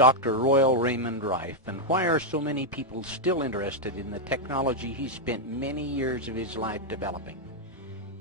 Dr. Royal Ramond Rife, and why are so many people still interested in the technology he spent many years of his life developing?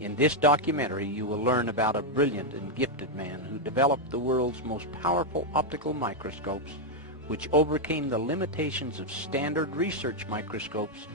In this documentary, you will learn about a brilliant and gifted man who developed the world's most powerful optical microscopes, which overcame the limitations of standard research microscopes,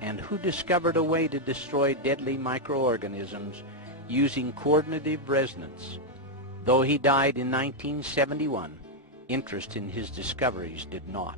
and who discovered a way to destroy deadly microorganisms using coordinative resonance. Though he died in 1971, interest in his discoveries did not.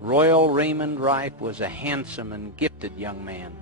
Royal Ramond Rife was a handsome and gifted young man.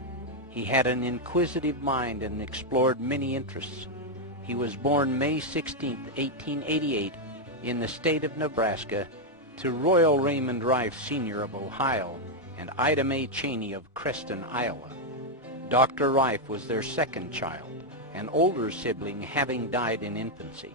He had an inquisitive mind and explored many interests. He was born May 16, 1888, in the state of Nebraska, to Royal Ramond Rife Sr. of Ohio and Ida Mae Cheney of Creston, Iowa. Dr. Rife was their second child, an older sibling having died in infancy.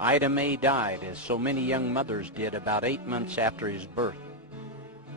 Ida Mae died, as so many young mothers did, about 8 months after his birth.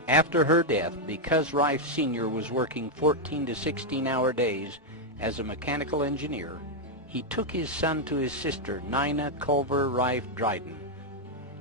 After her death, because Rife Sr. was working 14 to 16-hour days as a mechanical engineer, he took his son to his sister, Nina Culver Rife Dryden.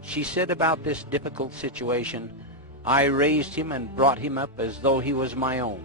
She said about this difficult situation, "I raised him and brought him up as though he was my own.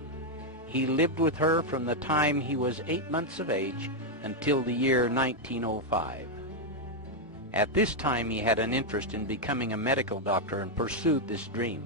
He lived with her from the time he was 8 months of age until the year 1905. At this time he had an interest in becoming a medical doctor and pursued this dream.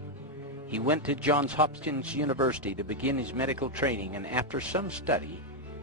He went to Johns Hopkins University to begin his medical training, and after some study,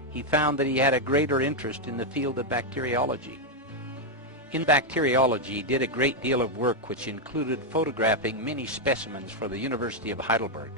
he found that he had a greater interest in the field of bacteriology. In bacteriology, he did a great deal of work which included photographing many specimens for the University of Heidelberg.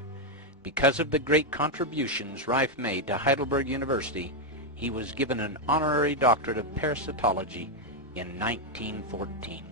Because of the great contributions Rife made to Heidelberg University, he was given an honorary doctorate of parasitology in 1914.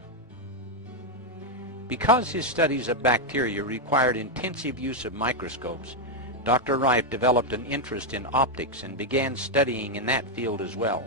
Because his studies of bacteria required intensive use of microscopes, Dr. Rife developed an interest in optics and began studying in that field as well.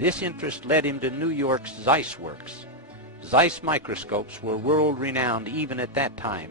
This interest led him to New York's Zeiss Works. Zeiss microscopes were world-renowned even at that time,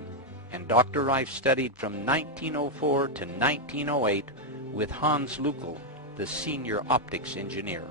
and Dr. Rife studied from 1904 to 1908 with Hans Lückel, the senior optics engineer.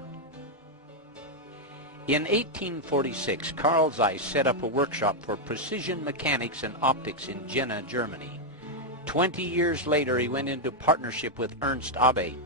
In 1846, Carl Zeiss set up a workshop for precision mechanics and optics in Jena, Germany. 20 years later, he went into partnership with Ernst Abbe,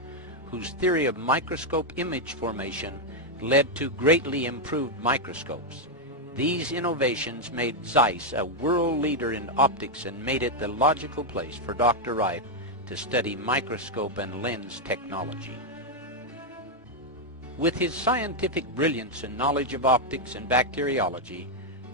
whose theory of microscope image formation led to greatly improved microscopes. These innovations made Zeiss a world leader in optics and made it the logical place for Dr. Rife to study microscope and lens technology. With his scientific brilliance and knowledge of optics and bacteriology,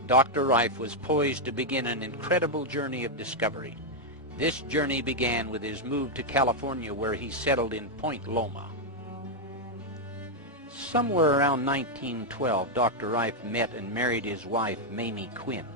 Dr. Rife was poised to begin an incredible journey of discovery. This journey began with his move to California, where he settled in Point Loma. Somewhere around 1912, Dr. Rife met and married his wife, Mamie Quinn.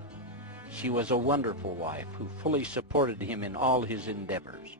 She was a wonderful wife who fully supported him in all his endeavors.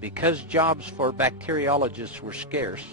Because jobs for bacteriologists were scarce,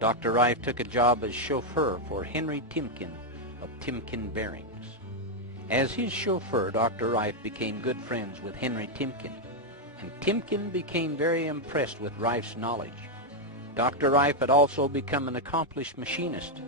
Dr. Rife took a job as chauffeur for Henry Timken of Timken Bearings. As his chauffeur, Dr. Rife became good friends with Henry Timken, and Timken became very impressed with Rife's knowledge. Dr. Rife had also become an accomplished machinist,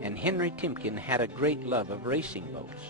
and Henry Timken had a great love of racing boats.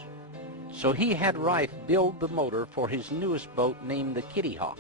So he had Rife build the motor for his newest boat named the Kitty Hawk.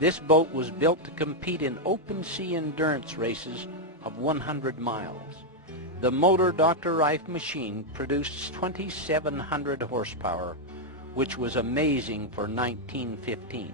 This boat was built to compete in open sea endurance races of 100 miles. The motor Dr. Rife machined produced 2,700 horsepower, which was amazing for 1915.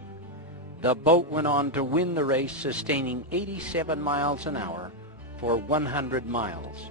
The boat went on to win the race, sustaining 87 miles an hour for 100 miles.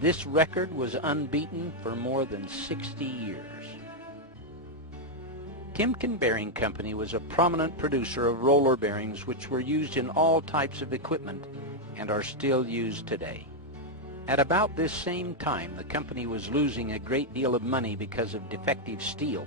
This record was unbeaten for more than 60 years. Timken Bearing Company was a prominent producer of roller bearings which were used in all types of equipment and are still used today. At about this same time, the company was losing a great deal of money because of defective steel,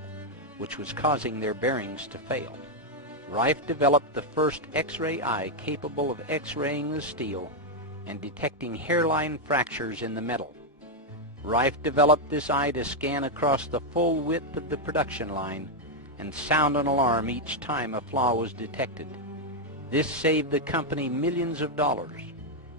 which was causing their bearings to fail. Rife developed the first X-ray eye capable of X-raying the steel and detecting hairline fractures in the metal. Rife developed this eye to scan across the full width of the production line and sound an alarm each time a flaw was detected. This saved the company millions of dollars.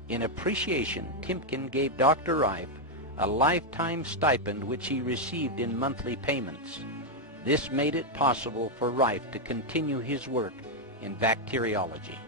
In appreciation, Timken gave Dr. Rife a lifetime stipend which he received in monthly payments. This made it possible for Rife to continue his work in bacteriology.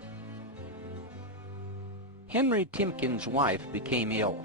Henry Timken's wife became ill.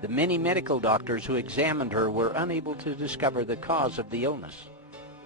The many medical doctors who examined her were unable to discover the cause of the illness.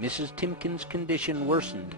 Mrs. Timken's condition worsened,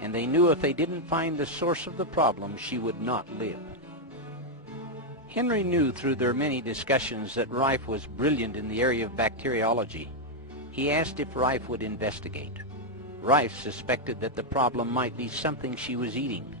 and they knew if they didn't find the source of the problem, she would not live. Henry knew through their many discussions that Rife was brilliant in the area of bacteriology. He asked if Rife would investigate. Rife suspected that the problem might be something she was eating,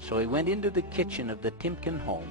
so he went into the kitchen of the Timken home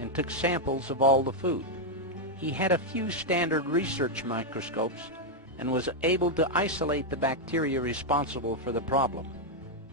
and took samples of all the food. He had a few standard research microscopes and was able to isolate the bacteria responsible for the problem.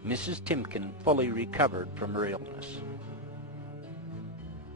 Mrs. Timken fully recovered from her illness.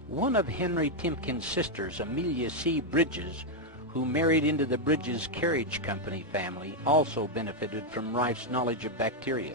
One of Henry Timken's sisters, Amelia C. Bridges, who married into the Bridges Carriage Company family, also benefited from Rife's knowledge of bacteria.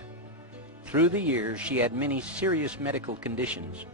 Through the years, she had many serious medical conditions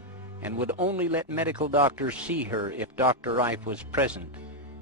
and would only let medical doctors see her if Dr. Rife was present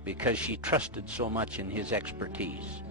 because she trusted so much in his expertise.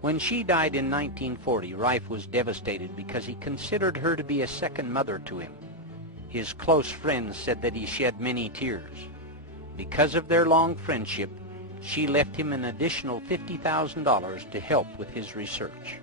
When she died in 1940, Rife was devastated because he considered her to be a second mother to him. His close friends said that he shed many tears. Because of their long friendship, she left him an additional $50,000 to help with his research.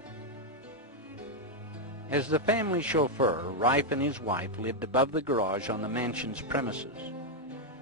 As the family chauffeur, Rife and his wife lived above the garage on the mansion's premises.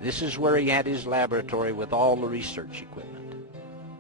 This is where he had his laboratory with all the research equipment.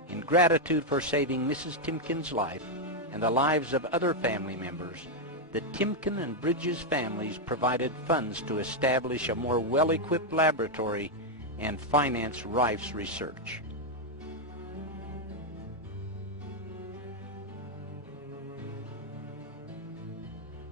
In gratitude for saving Mrs. Timken's life and the lives of other family members, the Timken and Bridges families provided funds to establish a more well-equipped laboratory and finance Rife's research.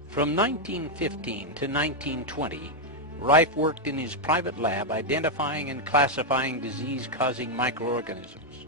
From 1915 to 1920, Rife worked in his private lab identifying and classifying disease-causing microorganisms.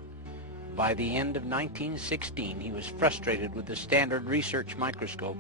By the end of 1916, he was frustrated with the standard research microscope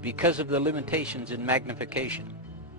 because of the limitations in magnification.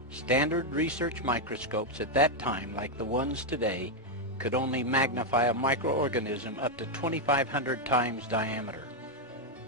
Standard research microscopes at that time, like the ones today, could only magnify a microorganism up to 2,500 times diameter.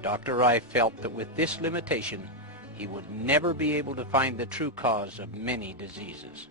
Dr. Rife felt that with this limitation, he would never be able to find the true cause of many diseases.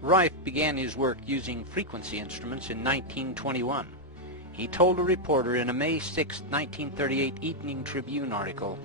Rife began his work using frequency instruments in 1921. He told a reporter in a May 6, 1938 Evening Tribune article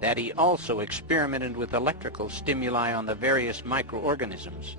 that he also experimented with electrical stimuli on the various microorganisms,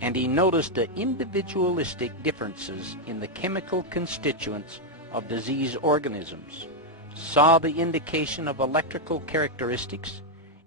and he noticed the individualistic differences in the chemical constituents of disease organisms, saw the indication of electrical characteristics,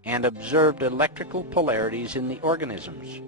and observed electrical polarities in the organisms.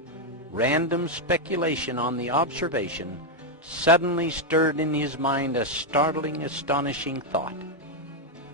Random speculation on the observation suddenly stirred in his mind a startling, astonishing thought.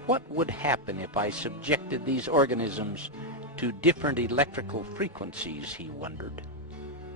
What would happen if I subjected these organisms to different electrical frequencies, he wondered.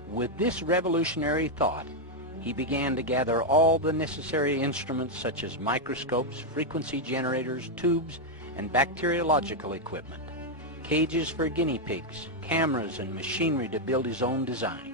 With this revolutionary thought, he began to gather all the necessary instruments such as microscopes, frequency generators, tubes, and bacteriological equipment, cages for guinea pigs, cameras, and machinery to build his own designs.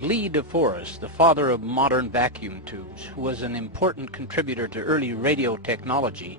Lee DeForest, the father of modern vacuum tubes, who was an important contributor to early radio technology,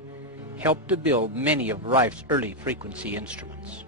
helped to build many of Rife's early frequency instruments.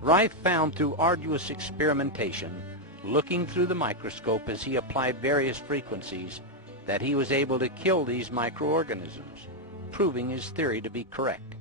Rife found through arduous experimentation, looking through the microscope as he applied various frequencies, that he was able to kill these microorganisms, proving his theory to be correct.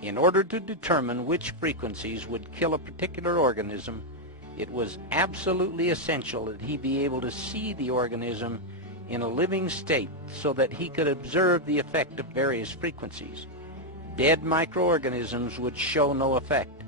In order to determine which frequencies would kill a particular organism, it was absolutely essential that he be able to see the organism in a living state so that he could observe the effect of various frequencies. Dead microorganisms would show no effect.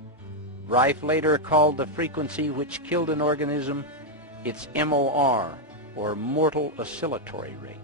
Rife later called the frequency which killed an organism its MOR, or mortal oscillatory rate.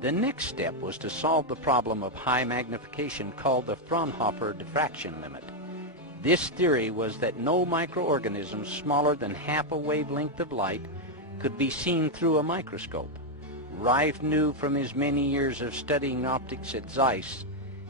The next step was to solve the problem of high magnification called the Fraunhofer diffraction limit. This theory was that no microorganisms smaller than half a wavelength of light could be seen through a microscope. Rife knew from his many years of studying optics at Zeiss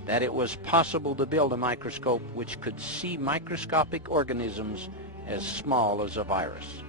that it was possible to build a microscope which could see microscopic organisms as small as a virus.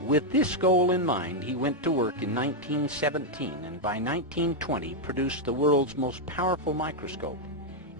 With this goal in mind, he went to work in 1917 and by 1920 produced the world's most powerful microscope.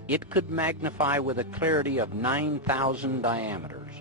It could magnify with a clarity of 9,000 diameters.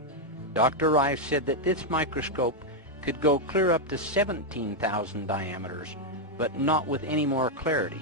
Dr. Rife said that this microscope could go clear up to 17,000 diameters, but not with any more clarity.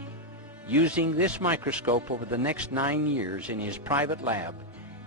Using this microscope over the next 9 years in his private lab,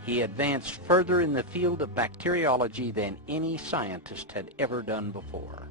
he advanced further in the field of bacteriology than any scientist had ever done before.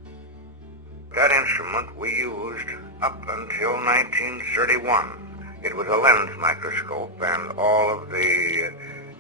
That instrument we used up until 1931. It was a lens microscope, and all of the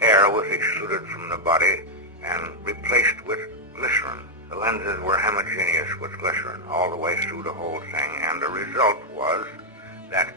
air was extruded from the body and replaced with glycerin. The lenses were homogeneous with glycerin all the way through the whole thing, and the result was that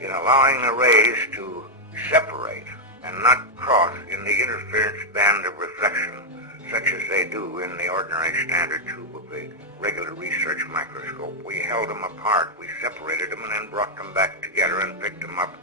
in allowing the rays to separate and not cross in the interference band of reflection, such as they do in the ordinary standard tube of the regular research microscope, we held them apart, we separated them, and then brought them back together and picked them up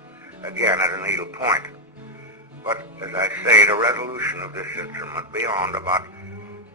again at a needle point. But, as I say, the resolution of this instrument beyond about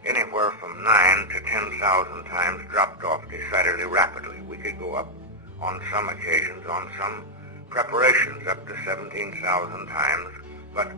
anywhere from 9 to 10,000 times dropped off decidedly rapidly. We could go up on some occasions, on some preparations, up to 17,000 times, but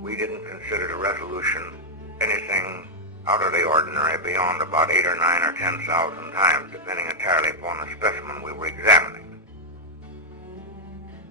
we didn't consider the resolution anything out of the ordinary beyond about 8 or 9 or 10,000 times, depending entirely upon the specimen we were examining.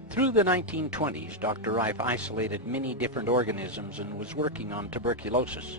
Through the 1920s, Dr. Rife isolated many different organisms and was working on tuberculosis.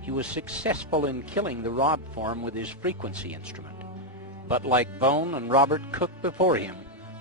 He was successful in killing the rod form with his frequency instrument. But like Bone and Robert Cook before him,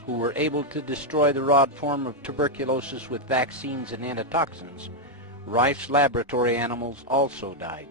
who were able to destroy the rod form of tuberculosis with vaccines and antitoxins, Rife's laboratory animals also died.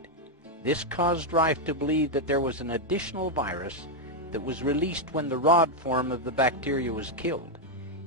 This caused Rife to believe that there was an additional virus that was released when the rod form of the bacteria was killed.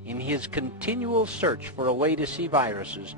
In his continual search for a way to see viruses,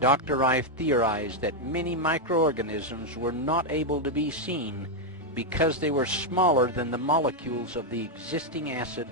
Dr. Rife theorized that many microorganisms were not able to be seen because they were smaller than the molecules of the existing acid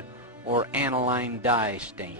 or aniline dye stains.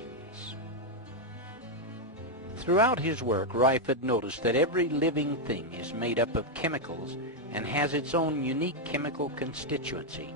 Throughout his work, Rife had noticed that every living thing is made up of chemicals and has its own unique chemical constituency.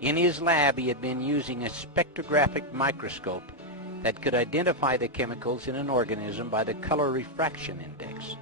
In his lab, he had been using a spectrographic microscope that could identify the chemicals in an organism by the color refraction index.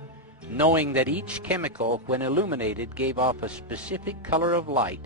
Knowing that each chemical, when illuminated, gave off a specific color of light,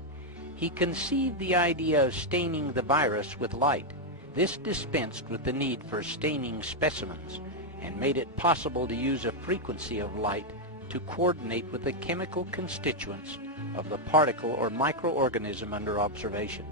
he conceived the idea of staining the virus with light. This dispensed with the need for staining specimens and made it possible to use a frequency of light to coordinate with the chemical constituents of the particle or microorganism under observation.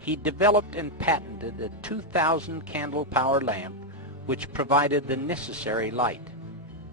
He developed and patented a 2,000 candle power lamp which provided the necessary light.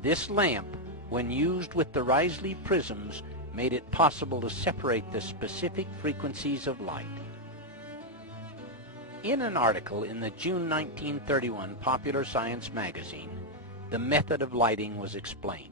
This lamp, when used with the Risley prisms, made it possible to separate the specific frequencies of light. In an article in the June 1931 Popular Science magazine, the method of lighting was explained.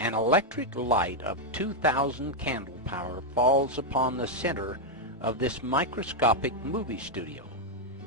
An electric light of 2,000 candle power falls upon the center of this microscopic movie studio,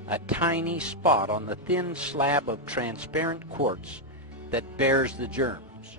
a tiny spot on the thin slab of transparent quartz that bears the germs.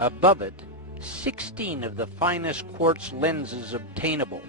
Above it, 16 of the finest quartz lenses obtainable,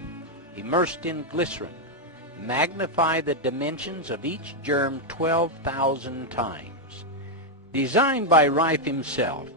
immersed in glycerin, magnify the dimensions of each germ 12,000 times. Designed by Rife himself,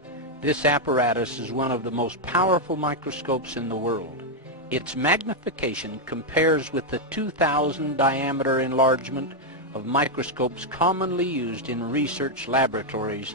this apparatus is one of the most powerful microscopes in the world. Its magnification compares with the 2,000 diameter enlargement of microscopes commonly used in research laboratories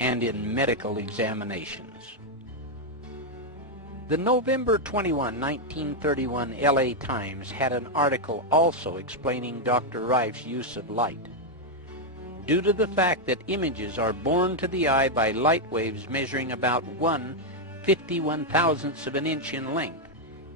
and in medical examinations. The November 21, 1931 LA Times had an article also explaining Dr. Rife's use of light. Due to the fact that images are borne to the eye by light waves measuring about 1/51,000th of an inch in length,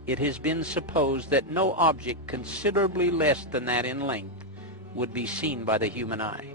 it has been supposed that no object considerably less than that in length would be seen by the human eye.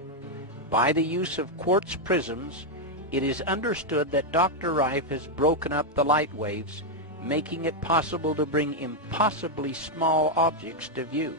By the use of quartz prisms, It is understood that Dr. Rife has broken up the light waves, making it possible to bring impossibly small objects to view.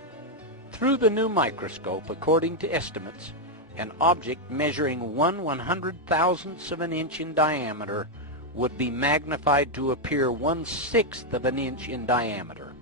Through the new microscope, according to estimates, an object measuring 1/100,000th of an inch in diameter would be magnified to appear 1/6 of an inch in diameter.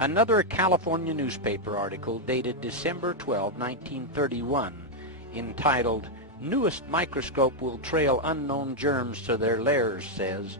Another California newspaper article dated December 12, 1931, entitled "Newest Microscope Will Trail Unknown Germs to Their Lairs," says,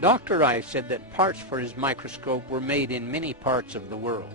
Dr. Rife said that parts for his microscope were made in many parts of the world.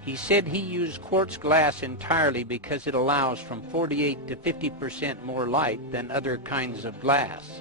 He said he used quartz glass entirely because it allows from 48 to 50% more light than other kinds of glass.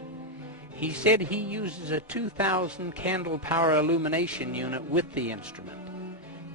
He said he uses a 2,000 candle power illumination unit with the instrument.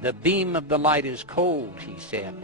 The beam of the light is cold, he said,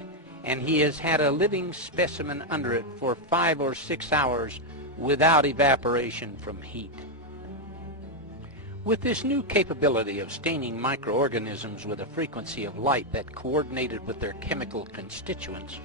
and he has had a living specimen under it for 5 or 6 hours without evaporation from heat. With this new capability of staining microorganisms with a frequency of light that coordinated with their chemical constituents,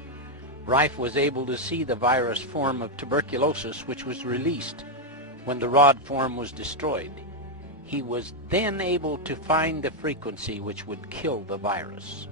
Rife was able to see the virus form of tuberculosis which was released when the rod form was destroyed. He was then able to find the frequency which would kill the virus.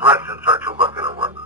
For instance, our tubercular work.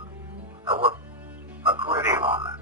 I worked a great deal on that.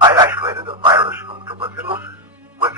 I isolated the virus from tuberculosis, which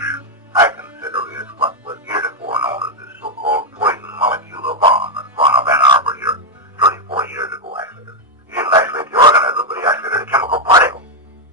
I consider is what was heretofore known as the so-called poison molecule of Von of Ann Arbor here, 34 years ago isolated. He didn't isolate the organism, but he isolated a chemical particle.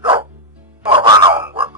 So, more of our known work.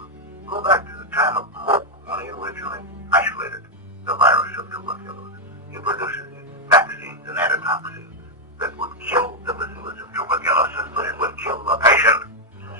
Go back to the time of Pope when he originally isolated the virus of tuberculosis. He produces vaccines and antitoxins that would kill the bacillus of tuberculosis, but it would kill the patient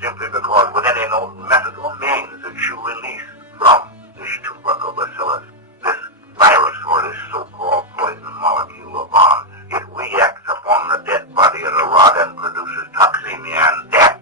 simply because with any known method or means that you release from this tubercle bacillus, this virus or this so-called poison molecule of Von, it reacts upon the dead body of the rod and produces toxemia and death.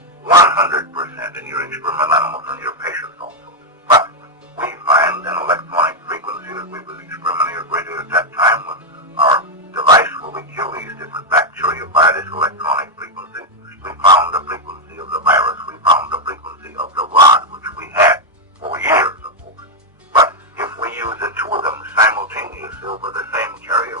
100% in your experimental animals and your patients also. But we find an electronic frequency that we was experimenting with at that time with our device where we kill these different bacteria by this electronic frequency. We found the frequency of the virus. We found the frequency of the rod, which we had for years, of course. But if we use the two of them simultaneously over the same carrier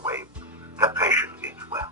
wave, the patient gets well,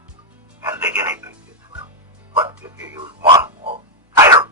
and the guinea pig gets well. But if you use one or either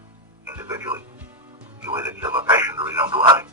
individually, you either kill the patient or you don't do nothing.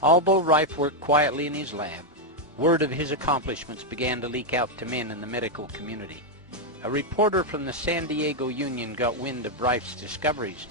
Although Rife worked quietly in his lab, word of his accomplishments began to leak out to men in the medical community. A reporter from the San Diego Union got wind of Rife's discoveries,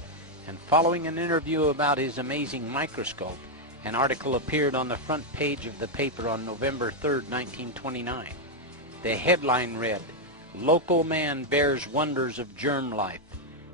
and following an interview about his amazing microscope, an article appeared on the front page of the paper on November 3, 1929. The headline read, "Local Man Bears Wonders of Germ Life."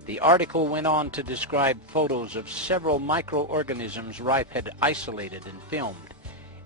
The article went on to describe photos of several microorganisms Rife had isolated and filmed.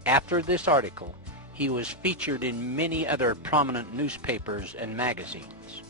After this article, he was featured in many other prominent newspapers and magazines.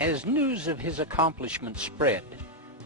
As news of his accomplishments spread,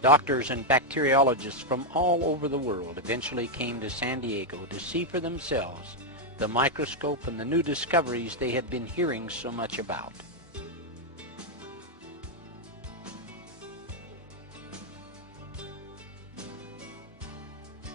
doctors and bacteriologists from all over the world eventually came to San Diego to see for themselves the microscope and the new discoveries they had been hearing so much about.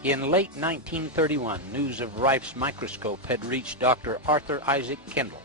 In late 1931, news of Rife's microscope had reached Dr. Arthur Isaac Kendall,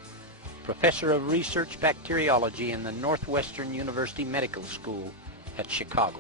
professor of research bacteriology in the Northwestern University Medical School at Chicago.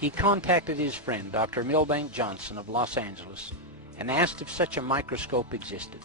He contacted his friend, Dr. Milbank Johnson of Los Angeles, and asked if such a microscope existed.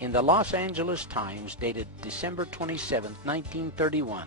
In the Los Angeles Times, dated December 27, 1931,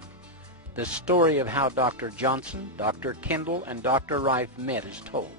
the story of how Dr. Johnson, Dr. Kendall, and Dr. Rife met is told.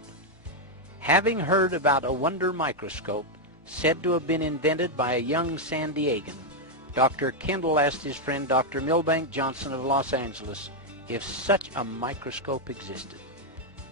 Having heard about a wonder microscope said to have been invented by a young San Diegan, Dr. Kendall asked his friend Dr. Milbank Johnson of Los Angeles if such a microscope existed.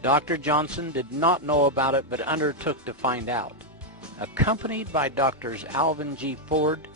Dr. Johnson did not know about it but undertook to find out. Accompanied by Drs. Alvin G. Ford,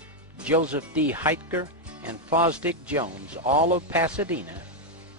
Joseph D. Heitker, and Fosdick Jones, all of Pasadena,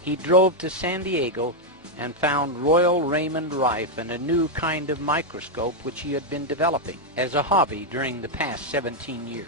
he drove to San Diego and found Royal Ramond Rife and a new kind of microscope which he had been developing as a hobby during the past 17 years.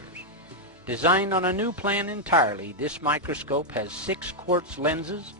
Designed on a new plan entirely, this microscope has 6 quartz lenses,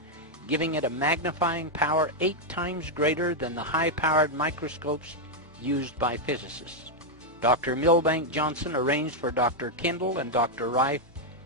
giving it a magnifying power 8 times greater than the high-powered microscopes used by physicists. Dr. Milbank Johnson arranged for Dr. Kendall and Dr. Rife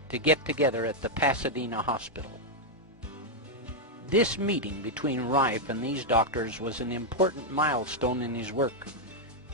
to get together at the Pasadena hospital. This meeting between Rife and these doctors was an important milestone in his work.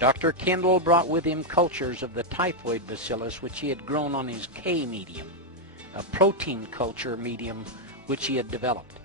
Dr. Kendall brought with him cultures of the typhoid bacillus which he had grown on his K medium, a protein culture medium which he had developed.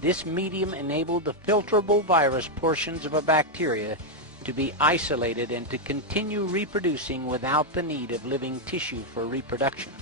This medium enabled the filterable virus portions of a bacteria to be isolated and to continue reproducing without the need of living tissue for reproduction.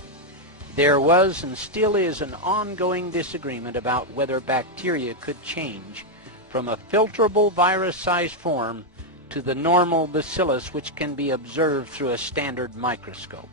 There was and still is an ongoing disagreement about whether bacteria could change from a filterable virus-sized form to the normal bacillus which can be observed through a standard microscope.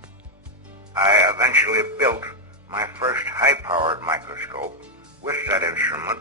I eventually built my first high-powered microscope with that instrument.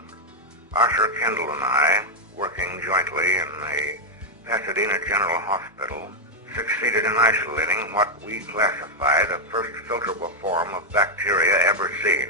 Arthur Kendall and I, working jointly in the Pasadena General Hospital, succeeded in isolating what we classify the first filterable form of bacteria ever seen.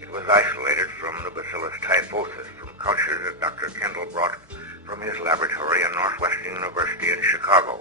It was isolated from the Bacillus typhosus from cultures that Dr. Kendall brought from his laboratory in Northwestern University in Chicago.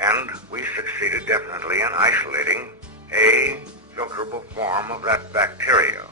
And we succeeded definitely in isolating a filterable form of that bacteria.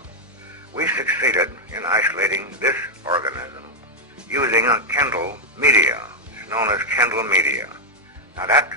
We succeeded in isolating this organism using a Kendall media. It's known as Kendall media. Now that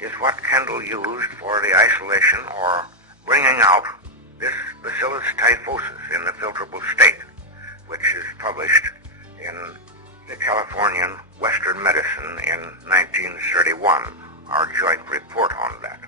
is what Kendall used for the isolation or bringing out this Bacillus typhosus in the filterable state, which is published in the Californian Western Medicine in 1931, our joint report on that.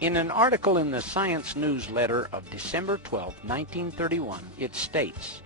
In an article in the Science Newsletter of December 12, 1931, it states,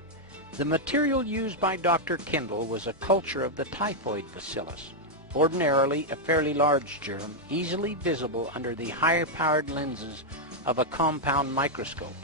"The material used by Dr. Kendall was a culture of the typhoid bacillus, ordinarily a fairly large germ, easily visible under the higher-powered lenses of a compound microscope.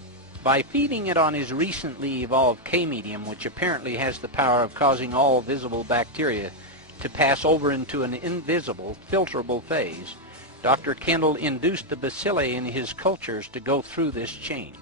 By feeding it on his recently evolved K-medium, which apparently has the power of causing all visible bacteria to pass over into an invisible, filterable phase, Dr. Kendall induced the bacilli in his cultures to go through this change.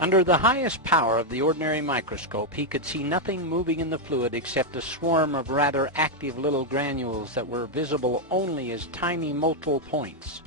Under the highest power of the ordinary microscope, he could see nothing moving in the fluid except a swarm of rather active little granules that were visible only as tiny motile points.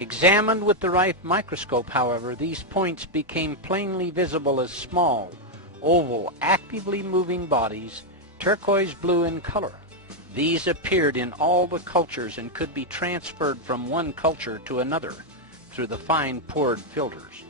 Examined with the Rife microscope, however, these points became plainly visible as small, oval, actively moving bodies, turquoise blue in color. These appeared in all the cultures and could be transferred from one culture to another through the fine pored filters.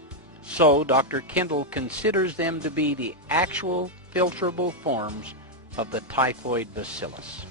So Dr. Kendall considers them to be the actual filterable forms of the typhoid bacillus."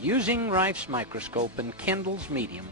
Using Rife's microscope and Kendall's medium,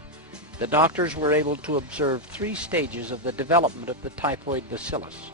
the doctors were able to observe 3 stages of the development of the typhoid bacillus.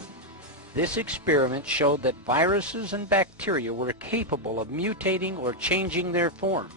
This experiment showed that viruses and bacteria were capable of mutating or changing their form,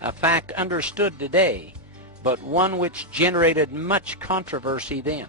a fact understood today, but one which generated much controversy then.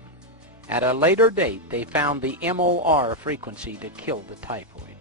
At a later date, they found the MOR frequency to kill the typhoid.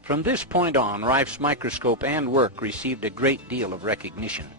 From this point on, Rife's microscope and work received a great deal of recognition.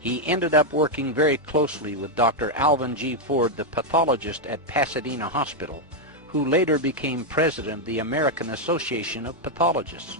He ended up working very closely with Dr. Alvin G. Ford, the pathologist at Pasadena Hospital, who later became president of the American Association of Pathologists,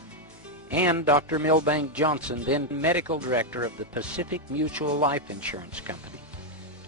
and Dr. Milbank Johnson, then medical director of the Pacific Mutual Life Insurance Company.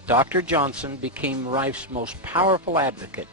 Dr. Johnson became Rife's most powerful advocate,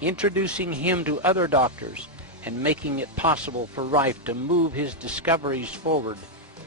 introducing him to other doctors and making it possible for Rife to move his discoveries forward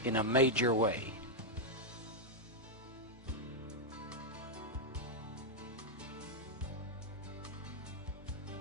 in a major way.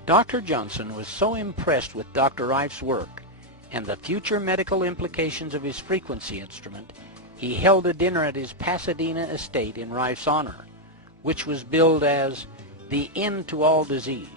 Dr. Johnson was so impressed with Dr. Rife's work and the future medical implications of his frequency instrument, he held a dinner at his Pasadena estate in Rife's honor, which was billed as the end to all disease.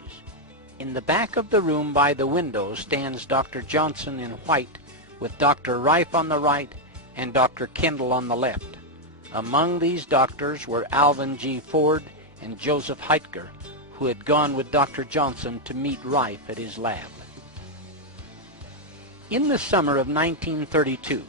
In the back of the room by the window stands Dr. Johnson in white with Dr. Rife on the right and Dr. Kendall on the left. Among these doctors were Alvin G. Ford and Joseph Heitger, who had gone with Dr. Johnson to meet Rife at his lab. In the summer of 1932,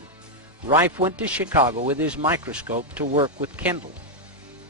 Rife went to Chicago with his microscope to work with Kendall.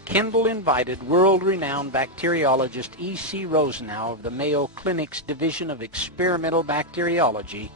Kendall invited world-renowned bacteriologist E.C. Rosenau of the Mayo Clinic's Division of Experimental Bacteriology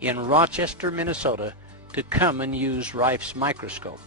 in Rochester, Minnesota, to come and use Rife's microscope.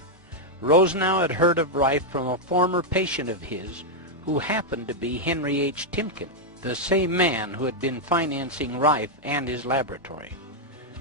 Rosenau had heard of Rife from a former patient of his who happened to be Henry H. Timken, the same man who had been financing Rife and his laboratory.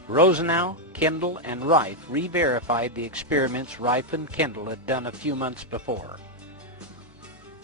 Rosenau, Kendall, and Rife re-verified the experiments Rife and Kendall had done a few months before.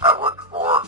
I worked for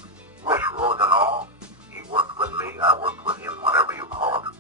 Miss Rosenau. He worked with me. I worked with him, whatever you call it,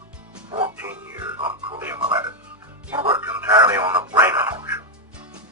14 years on poliomyelitis. He worked entirely on the brain function.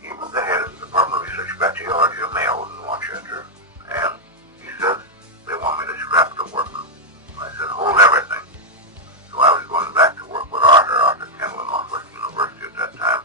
He was the head of the Department of Research Bacteriology of Mayo in Rochester, and he said, they want me to scrap the work. I said, hold everything. So I was going back to work with Arthur Kendall at Northwestern University at that time.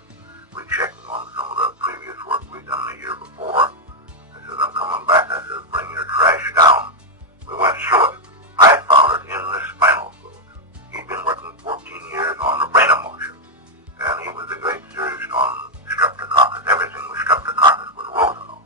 We checked on some of the previous work we'd done the year before. I said, I'm coming back. I said, bring your trash down. We went through it. I found it in the spinal fluid. He'd been working 14 years on the brain emotion, and he was a great surgeon on streptococcus. Everything was streptococcus with Rosenau.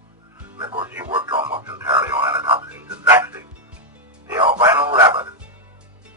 And of course, he worked almost entirely on antitoxins and vaccines. The albino rabbit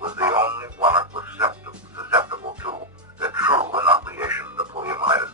was the only one that was susceptible to the true inoculation of the poliomyelitis.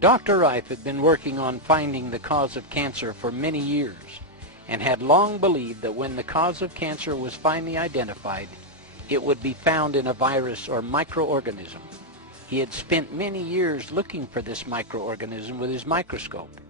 Dr. Rife had been working on finding the cause of cancer for many years and had long believed that when the cause of cancer was finally identified, it would be found in a virus or microorganism. He had spent many years looking for this microorganism with his microscope.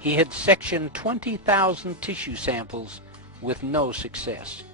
He had sectioned 20,000 tissue samples with no success.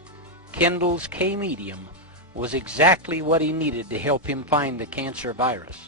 Kendall's K-medium was exactly what he needed to help him find the cancer virus.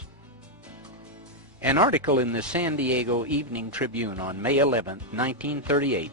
An article in the San Diego Evening Tribune on May 11, 1938,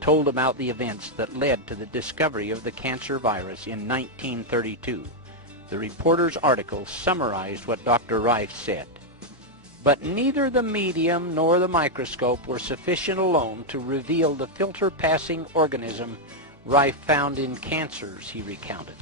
told about the events that led to the discovery of the cancer virus in 1932. The reporter's article summarized what Dr. Rife said. But neither the medium nor the microscope were sufficient alone to reveal the filter-passing organism Rife found in cancers, he recounted.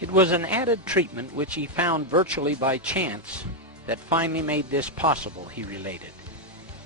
It was an added treatment which he found virtually by chance that finally made this possible, he related.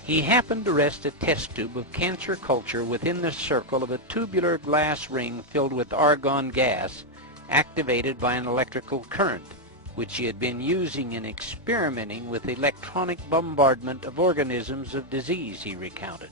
He happened to rest a test tube of cancer culture within the circle of a tubular glass ring filled with argon gas activated by an electrical current, which he had been using in experimenting with electronic bombardment of organisms of disease, he recounted.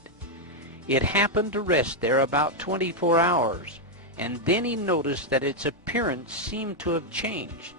It happened to rest there about 24 hours, and then he noticed that its appearance seemed to have changed.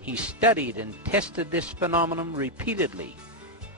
He studied and tested this phenomenon repeatedly,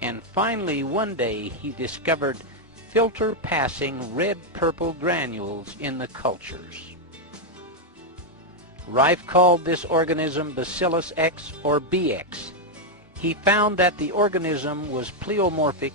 and finally one day he discovered filter-passing red-purple granules in the cultures. Rife called this organism Bacillus X or BX. He found that the organism was pleomorphic,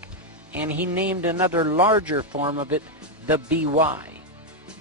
and he named another larger form of it the BY.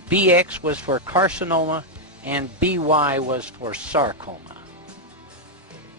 BX was for carcinoma and BY was for sarcoma.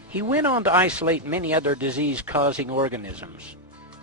He went on to isolate many other disease-causing organisms.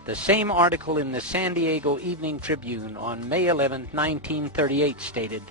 The same article in the San Diego Evening Tribune on May 11, 1938 stated,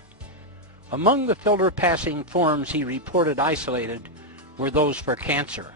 among the filter-passing forms he reported isolated were those for cancer,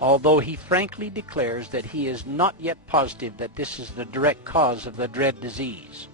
although he frankly declares that he is not yet positive that this is the direct cause of the dread disease.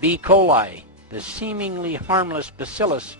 B. coli, the seemingly harmless bacillus,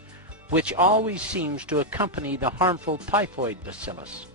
which always seems to accompany the harmful typhoid bacillus.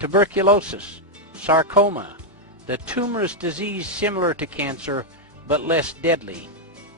Tuberculosis, sarcoma, the tumorous disease similar to cancer but less deadly,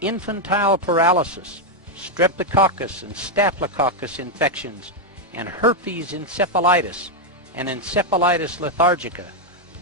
infantile paralysis, streptococcus and staphylococcus infections, and herpes encephalitis and encephalitis lethargica,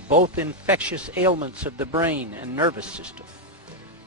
both infectious ailments of the brain and nervous system.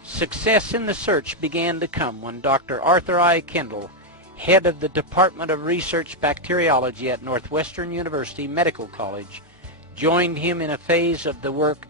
Success in the search began to come when Dr. Arthur I. Kendall, head of the Department of Research Bacteriology at Northwestern University Medical College, joined him in a phase of the work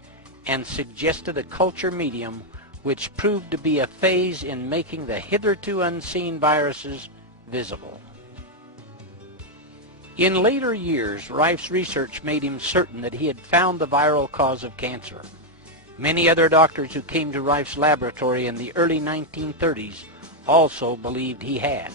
and suggested a culture medium which proved to be a phase in making the hitherto unseen viruses visible. In later years, Rife's research made him certain that he had found the viral cause of cancer. Many other doctors who came to Rife's laboratory in the early 1930s also believed he had.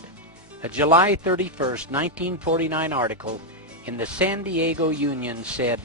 A July 31, 1949 article in the San Diego Union said,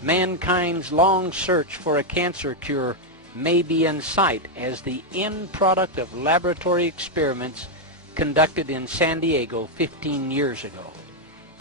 "Mankind's long search for a cancer cure may be in sight as the end product of laboratory experiments conducted in San Diego 15 years ago.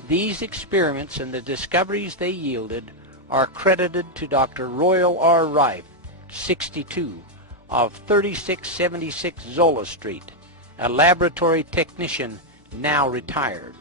These experiments and the discoveries they yielded are credited to Dr. Royal R. Rife, 62, of 3676 Zola Street, a laboratory technician now retired.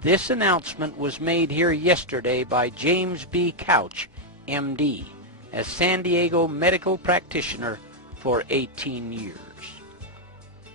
This announcement was made here yesterday by James B. Couch, M.D., a San Diego medical practitioner for 18 years.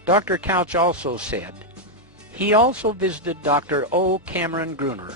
Dr. Couch also said, he also visited Dr. O. Cameron Gruner,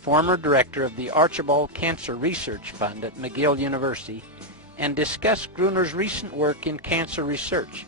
former director of the Archibald Cancer Research Fund at McGill University, and discussed Gruner's recent work in cancer research.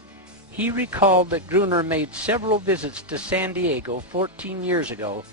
He recalled that Gruner made several visits to San Diego 14 years ago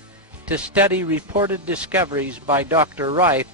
to study reported discoveries by Dr. Rife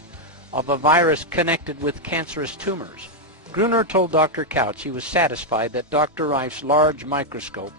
of a virus connected with cancerous tumors. Gruner told Dr. Couch he was satisfied that Dr. Rife's large microscope,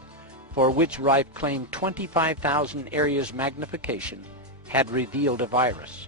for which Rife claimed 25,000 areas magnification, had revealed a virus.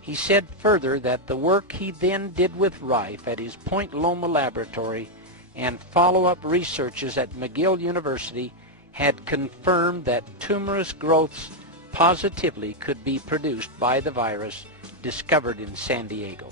He said further that the work he then did with Rife at his Point Loma laboratory and follow-up researches at McGill University had confirmed that tumorous growths positively could be produced by the virus discovered in San Diego.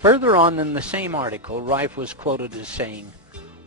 Further on in the same article, Rife was quoted as saying,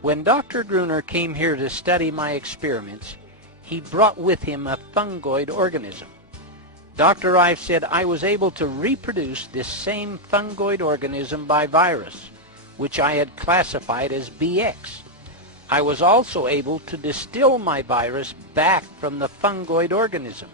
"When Dr. Gruner came here to study my experiments, he brought with him a fungoid organism. Dr. Rife said I was able to reproduce this same fungoid organism by virus, which I had classified as BX. I was also able to distill my virus back from the fungoid organism.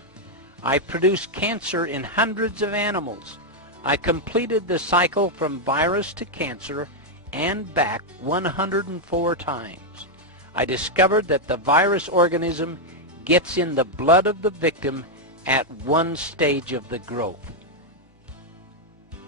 I produced cancer in hundreds of animals. I completed the cycle from virus to cancer and back 104 times. I discovered that the virus organism gets in the blood of the victim at one stage of the growth."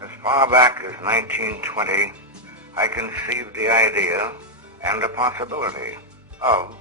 As far back as 1920, I conceived the idea and the possibility of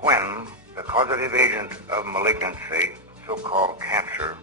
when the causative agent of malignancy, so-called cancer,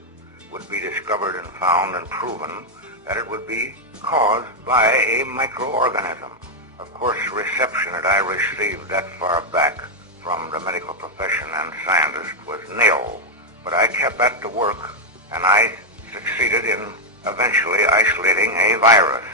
would be discovered and found and proven that it would be caused by a microorganism. Of course, the reception that I received that far back from the medical profession and scientists was nil. But I kept at the work, and I succeeded in eventually isolating a virus.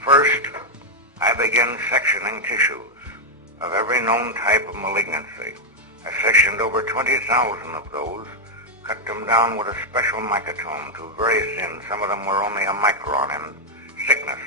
First, I began sectioning tissues of every known type of malignancy. I sectioned over 20,000 of those, cut them down with a special microtome to very thin. Some of them were only a micron in thickness.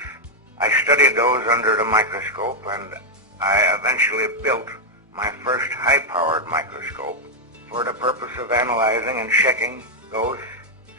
I studied those under the microscope, and I eventually built my first high-powered microscope for the purpose of analyzing and checking those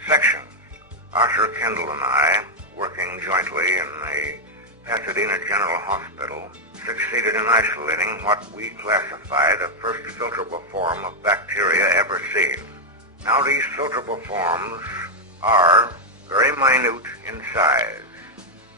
sections. Arthur Kendall and I, working jointly in the Pasadena General Hospital, succeeded in isolating what we classify the first filterable form of bacteria ever seen. Now these filterable forms are very minute in size.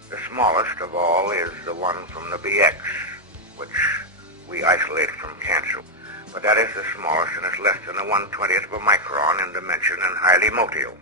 The smallest of all is the one from the BX, which we isolated from cancer. But that is the smallest, and it's less than the 1/20th of a micron in dimension and highly motile.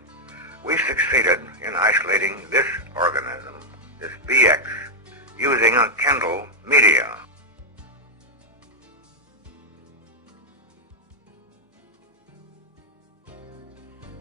We succeeded in isolating this organism, this BX, using a Kendall media.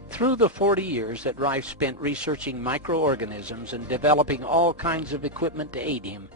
Through the 40 years that Rife spent researching microorganisms and developing all kinds of equipment to aid him,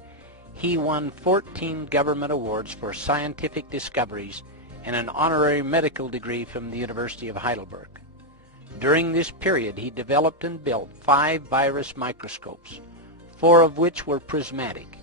he won 14 government awards for scientific discoveries and an honorary medical degree from the University of Heidelberg. During this period, he developed and built 5 virus microscopes, 4 of which were prismatic.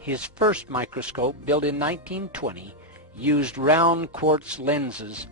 His first microscope, built in 1920, used round quartz lenses,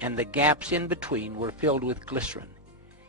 and the gaps in between were filled with glycerin.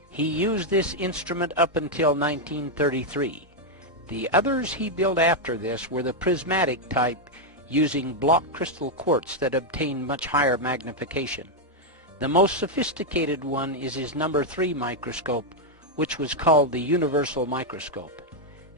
He used this instrument up until 1933. The others he built after this were the prismatic type, using block crystal quartz that obtained much higher magnification. The most sophisticated one is his number 3 microscope, which was called the universal microscope.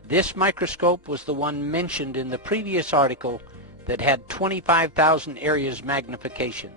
This microscope was the one mentioned in the previous article that had 25,000 areas magnification.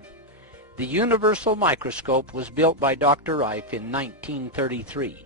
The universal microscope was built by Dr. Rife in 1933.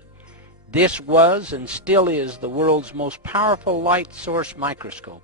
This was and still is the world's most powerful light source microscope.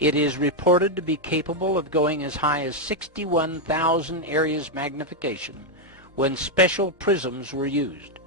It is reported to be capable of going as high as 61,000 areas magnification when special prisms were used.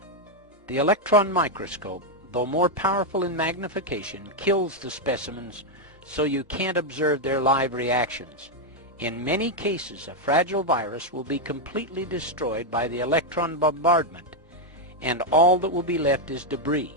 The electron microscope, though more powerful in magnification, kills the specimens so you can't observe their live reactions. In many cases, a fragile virus will be completely destroyed by the electron bombardment, and all that will be left is debris.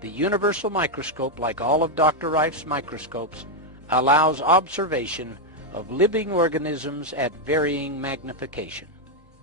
The universal microscope, like all of Dr. Rife's microscopes, allows observation of living organisms at varying magnification.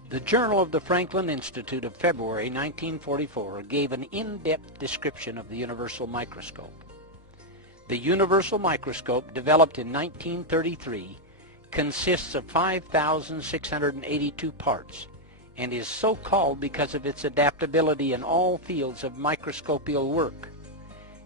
The Journal of the Franklin Institute of February 1944 gave an in-depth description of the universal microscope. The universal microscope, developed in 1933, consists of 5,682 parts and is so called because of its adaptability in all fields of microscopical work,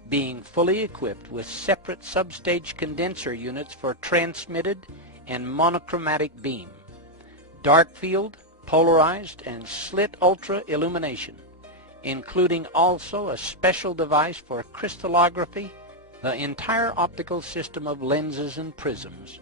being fully equipped with separate substage condenser units for transmitted and monochromatic beam, dark field, polarized, and slit ultra illumination, including also a special device for crystallography, the entire optical system of lenses and prisms,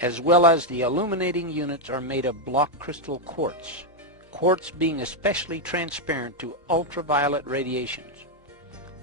as well as the illuminating units are made of block crystal quartz, quartz being especially transparent to ultraviolet radiations.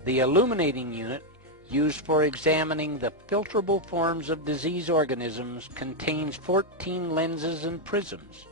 The illuminating unit, used for examining the filterable forms of disease organisms, contains 14 lenses and prisms,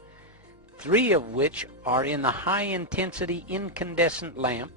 3 of which are in the high-intensity incandescent lamp,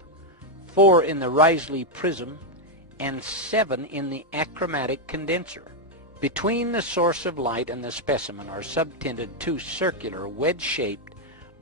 4 in the Risley prism, and 7 in the achromatic condenser. Between the source of light and the specimen are subtended 2 circular, wedge-shaped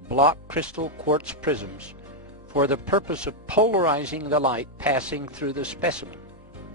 block crystal quartz prisms for the purpose of polarizing the light passing through the specimen.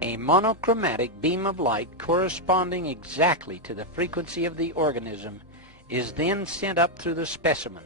A monochromatic beam of light corresponding exactly to the frequency of the organism is then sent up through the specimen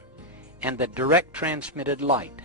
and the direct transmitted light,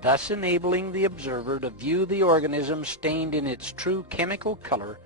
thus enabling the observer to view the organism stained in its true chemical color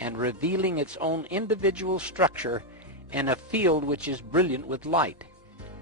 and revealing its own individual structure in a field which is brilliant with light.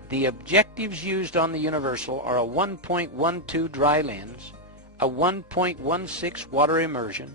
The objectives used on the universal are a 1.12 dry lens, a 1.16 water immersion,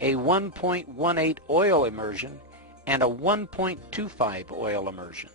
a 1.18 oil immersion, and a 1.25 oil immersion.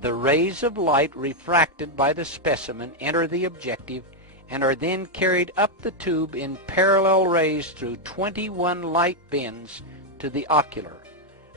The rays of light refracted by the specimen enter the objective and are then carried up the tube in parallel rays through 21 light bends to the ocular,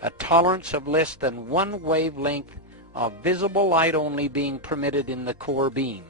a tolerance of less than 1 wavelength of visible light only being permitted in the core beam.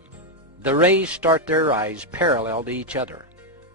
The rays start their rise parallel to each other,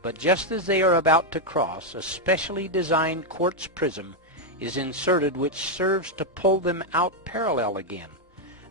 but just as they are about to cross, a specially designed quartz prism is inserted which serves to pull them out parallel again,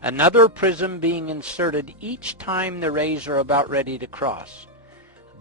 another prism being inserted each time the rays are about ready to cross.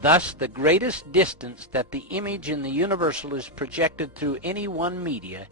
Thus, the greatest distance that the image in the universal is projected through any one media,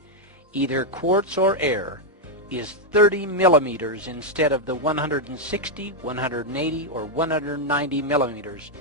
either quartz or air, is 30 millimeters instead of the 160, 180, or 190 millimeters,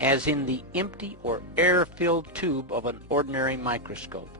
as in the empty or air-filled tube of an ordinary microscope.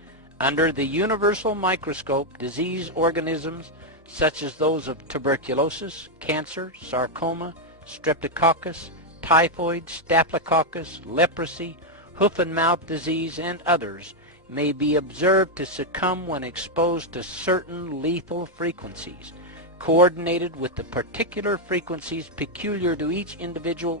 Under the universal microscope, disease organisms such as those of tuberculosis, cancer, sarcoma, streptococcus, typhoid, staphylococcus, leprosy, hoof and mouth disease, and others may be observed to succumb when exposed to certain lethal frequencies, coordinated with the particular frequencies peculiar to each individual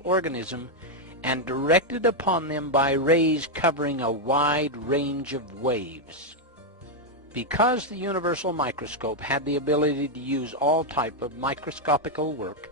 organism and directed upon them by rays covering a wide range of waves. Because the universal microscope had the ability to use all type of microscopical work,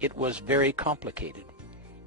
it was very complicated.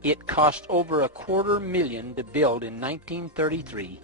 It cost over $250,000 to build in 1933,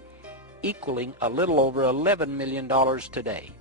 equaling a little over $11 million today.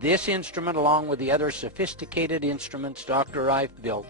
This instrument, along with the other sophisticated instruments Dr. Rife built,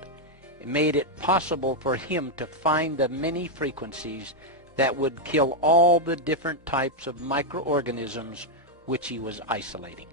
made it possible for him to find the many frequencies that would kill all the different types of microorganisms which he was isolating.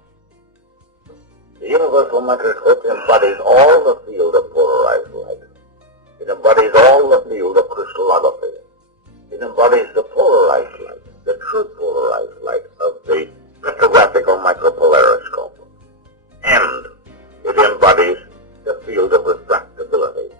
The universal microscope embodies all the field of polarization. polarized light. It embodies all the field of crystallography. It embodies the polarized light, the true polarized light of the spectrographical micropolariscope. And it embodies the field of refractability.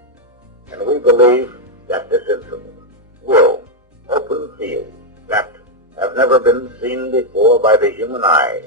And we believe that this instrument will open fields that have never been seen before by the human eye.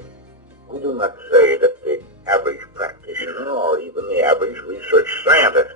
We do not say that the average practitioner or even the average research scientist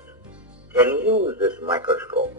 can use this microscope.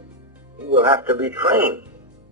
He will have to be trained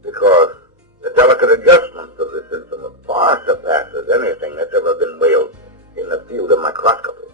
because the delicate adjustments of this instrument far surpasses anything that's ever been wielded in the field of microscopy.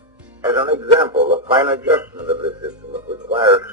As an example, the fine adjustment of this instrument requires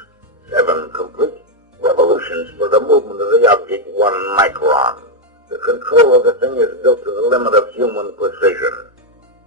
7 complete revolutions for the movement of the object 1 micron. The control of the thing is built to the limit of human precision,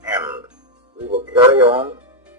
and we will carry on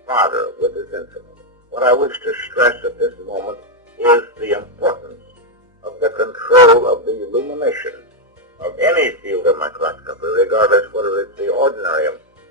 farther with this instrument. What I wish to stress at this moment is the importance of the control of the illumination of any field of microscopy, regardless whether it's the ordinary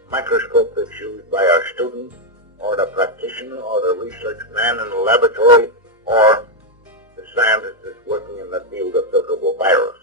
microscope that's used by our student, or the practitioner, or the research man in the laboratory, or the scientist that's working in the field of filterable virus.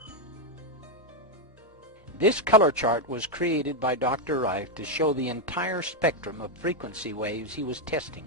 This color chart was created by Dr. Rife to show the entire spectrum of frequency waves he was testing,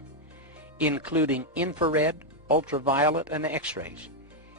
including infrared, ultraviolet, and X-rays.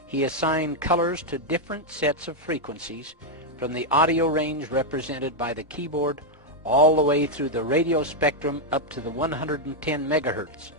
He assigned colors to different sets of frequencies, from the audio range represented by the keyboard all the way through the radio spectrum up to the 110 megahertz.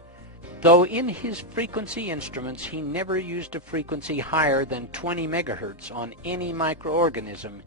Though in his frequency instruments he never used a frequency higher than 20 megahertz on any microorganism,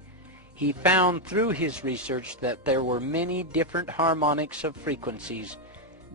he found through his research that there were many different harmonics of frequencies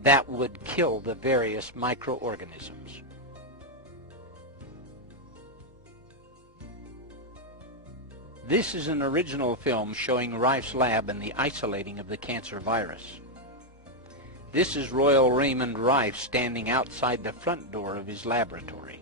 that would kill the various microorganisms. This is an original film showing Rife's lab and the isolating of the cancer virus. This is Royal Ramond Rife standing outside the front door of his laboratory.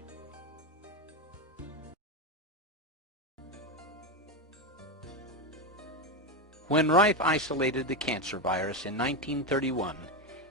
When Rife isolated the cancer virus in 1931,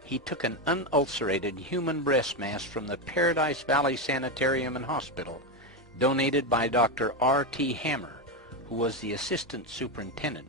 he took an unulcerated human breast mass from the Paradise Valley Sanitarium and Hospital, donated by Dr. R.T. Hammer, who was the assistant superintendent.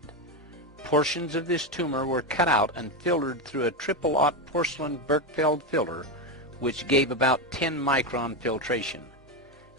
Portions of this tumor were cut out and filtered through a triple-aught porcelain Berkefeld filter, which gave about 10 micron filtration.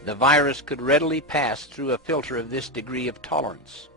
The virus could readily pass through a filter of this degree of tolerance.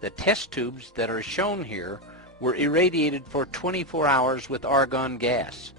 The test tubes that are shown here were irradiated for 24 hours with argon gas.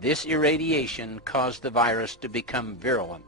This irradiation caused the virus to become virulent.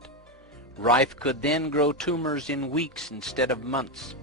Rife could then grow tumors in weeks instead of months.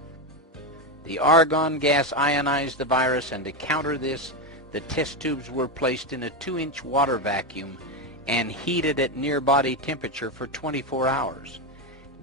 The argon gas ionized the virus, and to counter this, the test tubes were placed in a 2-inch water vacuum and heated at near body temperature for 24 hours.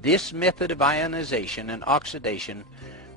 This method of ionization and oxidation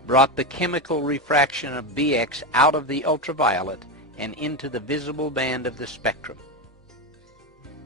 brought the chemical refraction of BX out of the ultraviolet and into the visible band of the spectrum.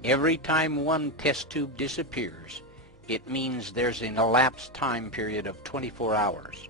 Every time one test tube disappears, it means there's an elapsed time period of 24 hours.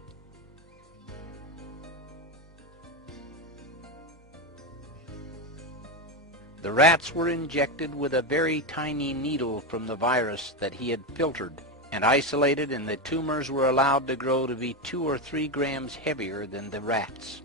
The rats were injected with a very tiny needle from the virus that he had filtered and isolated, and the tumors were allowed to grow to be 2 or 3 grams heavier than the rats.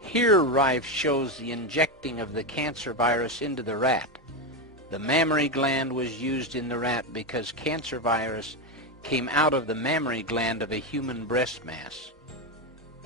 Here Rife shows the injecting of the cancer virus into the rat. The mammary gland was used in the rat because cancer virus came out of the mammary gland of a human breast mass.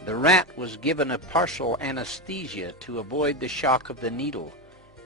The rat was given a partial anesthesia to avoid the shock of the needle,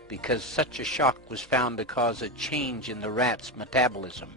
because such a shock was found to cause a change in the rat's metabolism.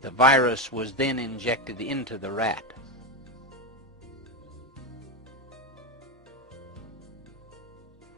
The virus was then injected into the rat.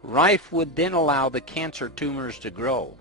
Rife would then allow the cancer tumors to grow.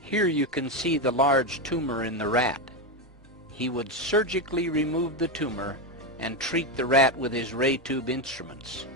Here you can see the large tumor in the rat. He would surgically remove the tumor and treat the rat with his ray tube instruments.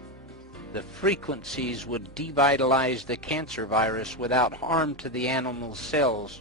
The frequencies would devitalize the cancer virus without harm to the animal's cells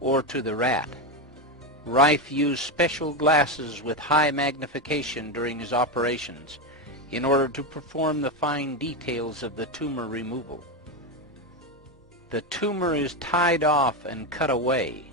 or to the rat. Rife used special glasses with high magnification during his operations in order to perform the fine details of the tumor removal. The tumor is tied off and cut away.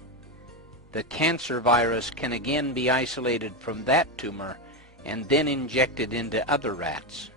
The cancer virus can again be isolated from that tumor and then injected into other rats.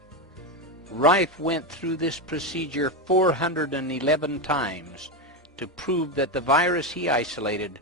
Rife went through this procedure 411 times to prove that the virus he isolated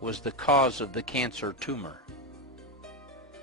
was the cause of the cancer tumor.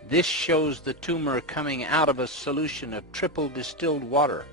This shows the tumor coming out of a solution of triple distilled water.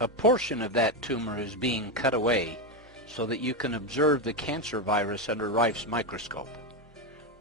A portion of that tumor is being cut away so that you can observe the cancer virus under Rife's microscope.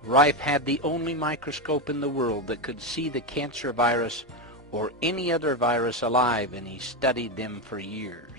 Rife had the only microscope in the world that could see the cancer virus or any other virus alive, and he studied them for years.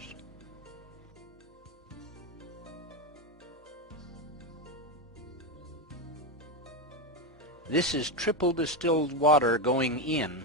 This is triple distilled water going in,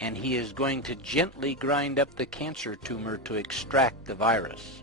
and he is going to gently grind up the cancer tumor to extract the virus.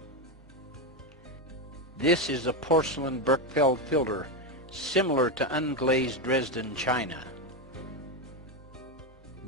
This is a porcelain Berkefeld filter similar to unglazed Dresden china.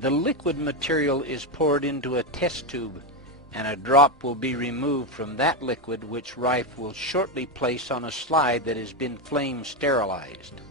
The liquid material is poured into a test tube, and a drop will be removed from that liquid, which Rife will shortly place on a slide that has been flame sterilized.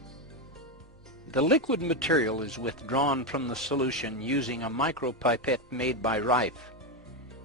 The liquid material is withdrawn from the solution using a micropipette made by Rife,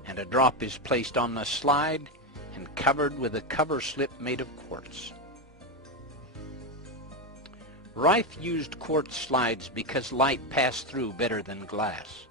and a drop is placed on the slide and covered with a cover slip made of quartz. Rife used quartz slides because light passed through better than glass.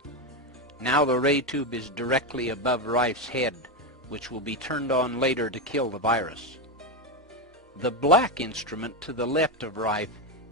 Now the ray tube is directly above Rife's head, which will be turned on later to kill the virus. The black instrument to the left of Rife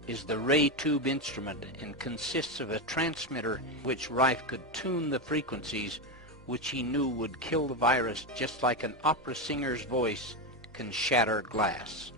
is the ray tube instrument and consists of a transmitter which Rife could tune the frequencies which he knew would kill the virus, just like an opera singer's voice can shatter glass.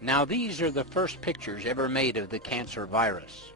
Now these are the first pictures ever made of the cancer virus.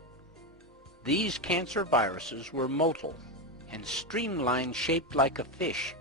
These cancer viruses were motile and streamlined, shaped like a fish.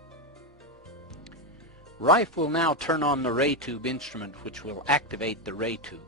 Rife will now turn on the ray tube instrument, which will activate the ray tube.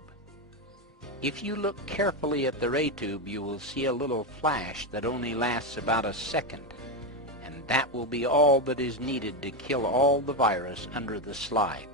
If you look carefully at the ray tube, you will see a little flash that only lasts about a second, and that will be all that is needed to kill all the virus under the slide.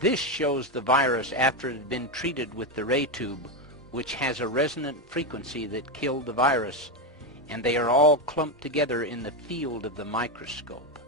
This shows the virus after it had been treated with the ray tube, which has a resonant frequency that killed the virus, and they are all clumped together in the field of the microscope.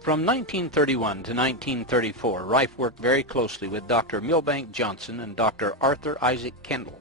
From 1931 to 1934, Rife worked very closely with Dr. Milbank Johnson and Dr. Arthur Isaac Kendall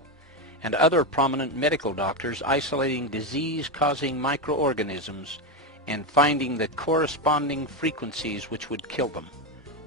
and other prominent medical doctors, isolating disease-causing microorganisms and finding the corresponding frequencies which would kill them.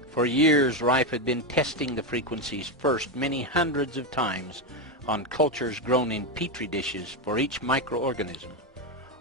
For years, Rife had been testing the frequencies first many hundreds of times on cultures grown in petri dishes for each microorganism.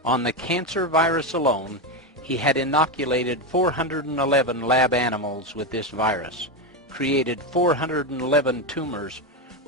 On the cancer virus alone, he had inoculated 411 lab animals with this virus, created 411 tumors,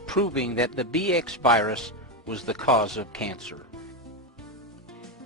proving that the BX virus was the cause of cancer.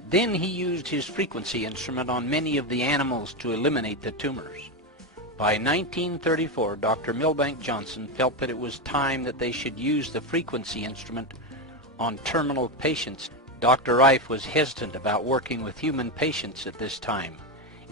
Then he used his frequency instrument on many of the animals to eliminate the tumors. By 1934, Dr. Milbank Johnson felt that it was time that they should use the frequency instrument on terminal patients. Dr. Rife was hesitant about working with human patients at this time,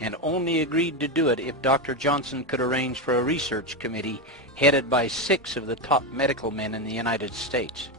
and only agreed to do it if Dr. Johnson could arrange for a research committee headed by 6 of the top medical men in the United States.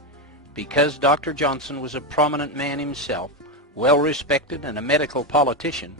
Because Dr. Johnson was a prominent man himself, well respected and a medical politician,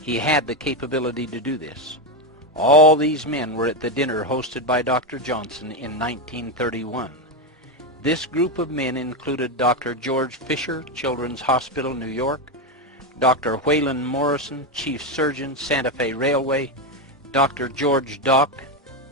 he had the capability to do this. All these men were at the dinner hosted by Dr. Johnson in 1931. This group of men included Dr. George Fisher, Children's Hospital, New York, Dr. Whalen Morrison, Chief Surgeon, Santa Fe Railway, Dr. George Dock,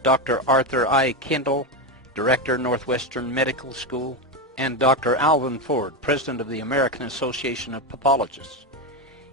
Dr. Arthur I. Kendall, Director, Northwestern Medical School, and Dr. Alvin Ford, President of the American Association of Pathologists.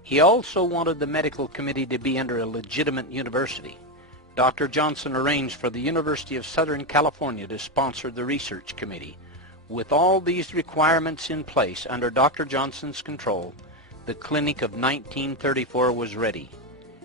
He also wanted the medical committee to be under a legitimate university. Dr. Johnson arranged for the University of Southern California to sponsor the research committee, With all these requirements in place under Dr. Johnson's control, the clinic of 1934 was ready.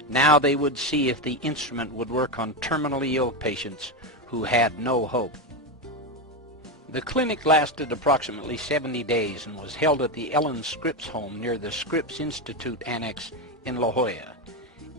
Now they would see if the instrument would work on terminally ill patients who had no hope. The clinic lasted approximately 70 days and was held at the Ellen Scripps home near the Scripps Institute Annex in La Jolla.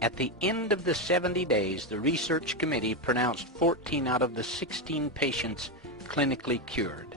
At the end of the 70 days, the research committee pronounced 14 out of the 16 patients clinically cured,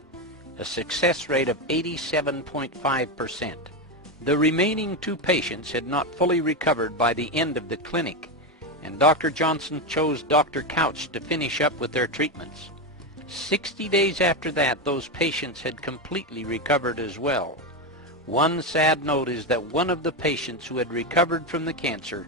a success rate of 87.5%. The remaining 2 patients had not fully recovered by the end of the clinic, and Dr. Johnson chose Dr. Couch to finish up with their treatments. 60 days after that, those patients had completely recovered as well. One sad note is that one of the patients who had recovered from the cancer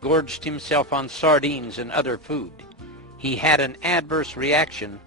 gorged himself on sardines and other food. He had an adverse reaction,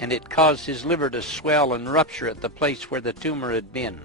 and it caused his liver to swell and rupture at the place where the tumor had been.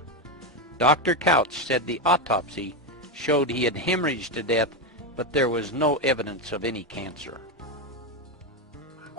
Dr. Couch said the autopsy showed he had hemorrhaged to death, but there was no evidence of any cancer.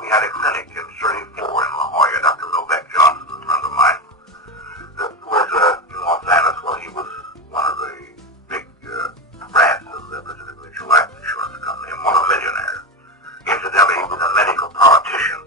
We had a clinic in 34 in La Jolla. Dr. Novak Johnson, a friend of mine, that was in Los Angeles when he was one of the big brands of the Pacific Mutual Life Insurance Company and one of the millionaires. Incidentally, he was a medical politician,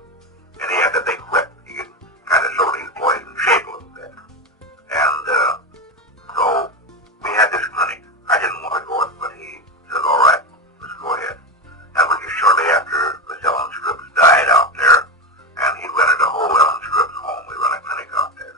and he had a big whip. He could kind of show these boys in shape a little bit. And so we had this clinic. I didn't want to go it, but he said, all right, let's go ahead. That was just shortly after Miss Ellen Scripps died out there, and he rented a whole Ellen Scripps home. We run a clinic out there.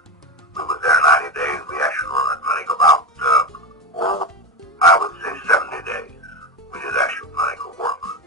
We was there 90 days. We actually run a clinic about, I would say 70 days. We did actual clinical work.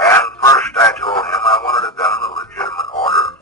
And first I told him I wanted it done in a legitimate order.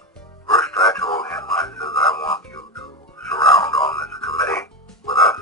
First I told him, I said, I want you to surround on this committee with us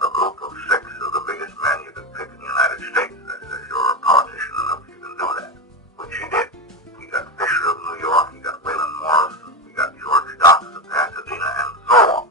a group of 6 of the biggest men you could pick in the United States. I said, you're a politician enough, you can do that. Which he did. We got Fisher of New York, we got Waylon Morrison, we got George Docks of Pasadena, and so on.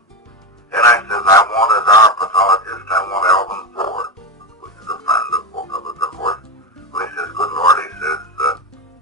Then I said, I want as our pathologist, I want Alvin Ford, which is a friend of both of us, of course. Well, he says, good Lord, he says,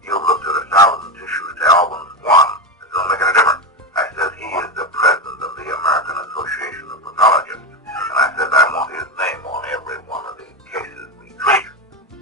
you've looked at 1,000 tissues to Alvin's one. It doesn't make any difference. I said, he is the president of the American Association of Pathologists. And I said, I want his name on every one of the cases we treat.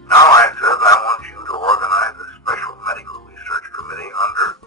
Now I said, I want you to organize a special medical research committee under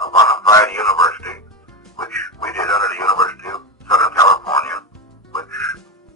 a bona fide university, which we did under the University of Southern California, which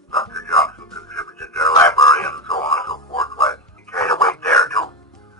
Dr. Johnson contributed their library and so on and so forth. Like, he carried a weight there too.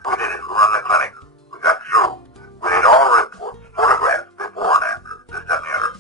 We did it. We run the clinic. We got through. We did all reports, photographs, before and after, this, that, and the other,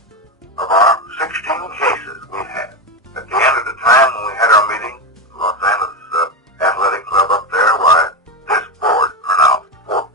of our 16 cases we had. At the end of the time when we had our meeting, Los Angeles Athletic Club up there, why, this board pronounced 14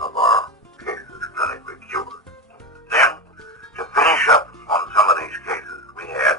of our cases clinically cured. Then, to finish up on some of these cases we had,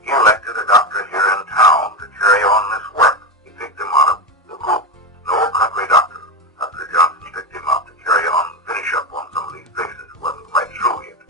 he elected a doctor here in town to carry on this work. He picked him out of the group. No country doctor. Dr. Johnson picked him out to carry on and finish up on some of these cases who wasn't quite through yet.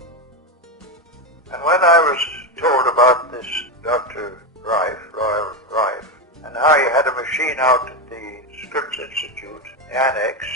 And when I was told about this Dr. Rife, Royal Rife, and how he had a machine out at the Scripps Institute Annex,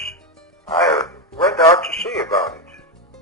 I went out to see about it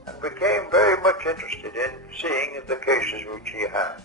and became very much interested in seeing the cases which he had.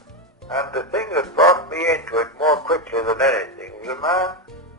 And the thing that brought me into it more quickly than anything was a man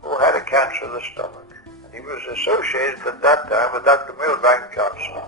who had a cancer of the stomach. And he was associated at that time with Dr. Milbank Johnson,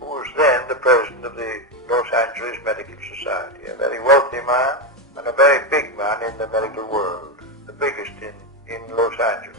who was then the president of the Los Angeles Medical Society, a very wealthy man and a very big man in the medical world, the biggest in Los Angeles.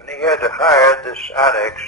And he had hired this annex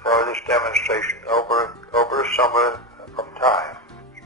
for this demonstration over a summer of time,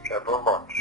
several months.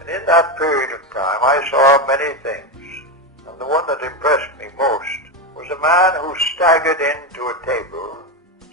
And in that period of time, I saw many things. And the one that impressed me most was a man who staggered into a table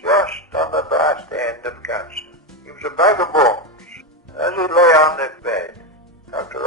just on the last end of cancer. He was a bag of bones. As he lay on the bed, Dr.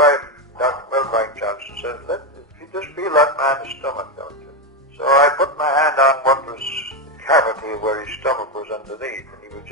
Milbank Johnson said, if you just feel that man's stomach, doctor. So I put my hand on what was the cavity where his stomach was underneath, and he was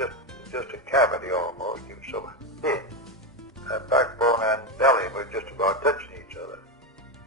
just a cavity almost. He was so thin. Backbone and belly were just about touching each other.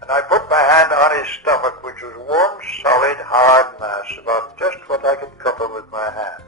And I put my hand on his stomach, which was one solid, hard mass, about just what I could cover with my hand,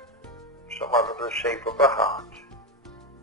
somewhat of the shape of a heart.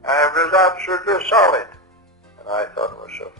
And it was absolutely solid. And I thought to myself,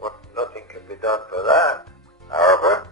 well, nothing can be done for that. However,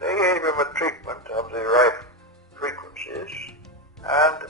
they gave him a treatment of the Rife frequencies, and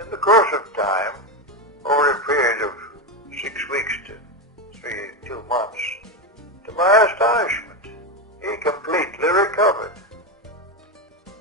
in the course of time, over a period of 6 weeks to 2 months, to my astonishment, he completely recovered.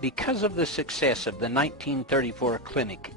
Because of the success of the 1934 clinic,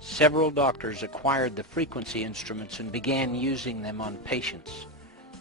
several doctors acquired the frequency instruments and began using them on patients.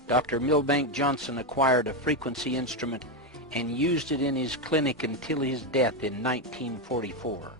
Dr. Milbank Johnson acquired a frequency instrument and used it in his clinic until his death in 1944.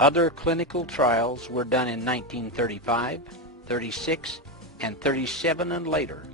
Other clinical trials were done in 1935, 36, and 37 and later,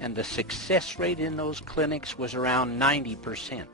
and the success rate in those clinics was around 90%.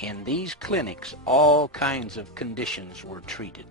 In these clinics, all kinds of conditions were treated.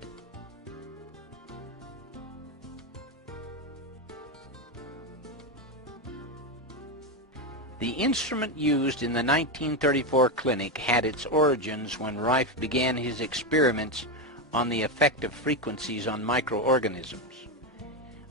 The instrument used in the 1934 clinic had its origins when Rife began his experiments on the effect of frequencies on microorganisms.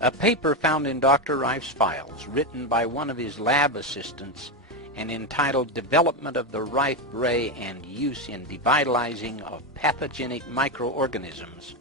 A paper found in Dr. Rife's files, written by one of his lab assistants and entitled Development of the Rife Ray and Use in Devitalizing of Pathogenic Microorganisms,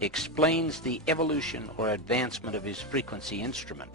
explains the evolution or advancement of his frequency instrument.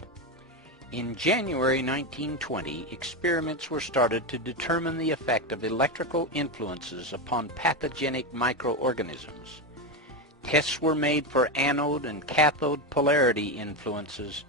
In January 1920, experiments were started to determine the effect of electrical influences upon pathogenic microorganisms. Tests were made for anode and cathode polarity influences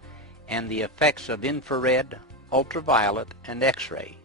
and the effects of infrared, ultraviolet, and X-ray.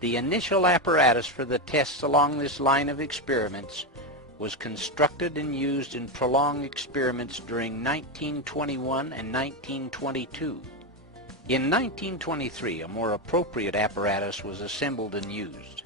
The initial apparatus for the tests along this line of experiments was constructed and used in prolonged experiments during 1921 and 1922. In 1923, a more appropriate apparatus was assembled and used.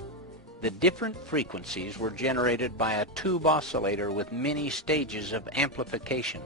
The different frequencies were generated by a tube oscillator with many stages of amplification,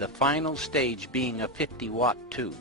the final stage being a 50-watt tube.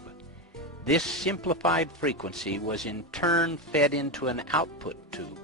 This simplified frequency was in turn fed into an output tube.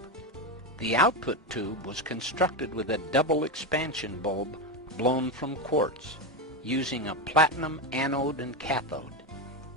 The output tube was constructed with a double expansion bulb blown from quartz, using a platinum anode and cathode.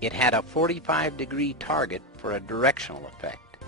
It had a 45-degree target for a directional effect.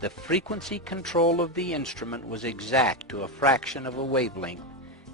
The frequency control of the instrument was exact to a fraction of a wavelength,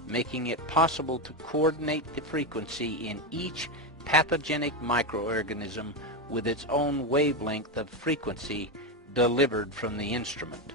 making it possible to coordinate the frequency in each pathogenic microorganism with its own wavelength of frequency delivered from the instrument.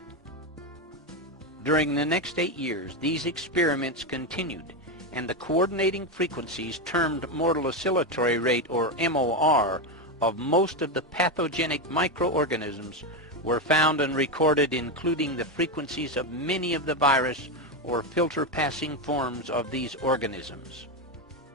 During the next 8 years, these experiments continued, and the coordinating frequencies termed mortal oscillatory rate, or MOR, of most of the pathogenic microorganisms were found and recorded, including the frequencies of many of the virus or filter-passing forms of these organisms.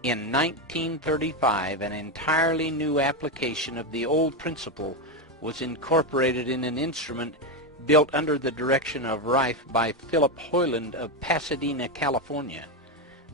In 1935, an entirely new application of the old principle was incorporated in an instrument built under the direction of Rife by Philip Hoyland of Pasadena, California.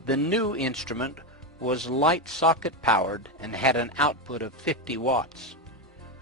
The new instrument was light socket powered and had an output of 50 watts.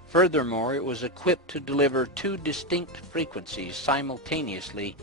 Furthermore, it was equipped to deliver 2 distinct frequencies simultaneously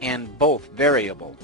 and both variable.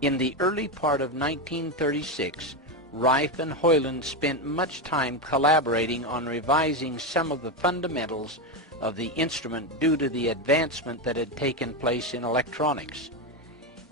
In the early part of 1936, Rife and Hoyland spent much time collaborating on revising some of the fundamentals of the instrument due to the advancement that had taken place in electronics.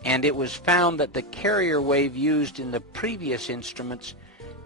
And it was found that the carrier wave used in the previous instruments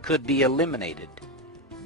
could be eliminated.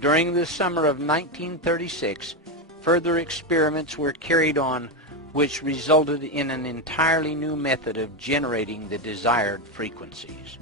During the summer of 1936, further experiments were carried on which resulted in an entirely new method of generating the desired frequencies.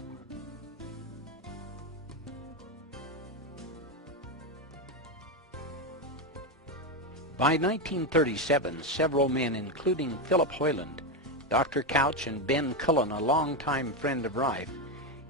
By 1937, several men, including Philip Hoyland, Dr. Couch, and Ben Cullen, a longtime friend of Rife,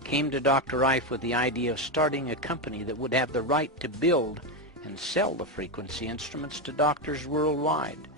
came to Dr. Rife with the idea of starting a company that would have the right to build and sell the frequency instruments to doctors worldwide.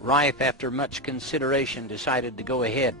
Rife, after much consideration, decided to go ahead,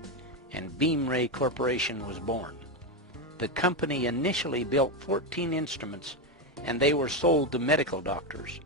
and Beam Ray Corporation was born. The company initially built 14 instruments, and they were sold to medical doctors.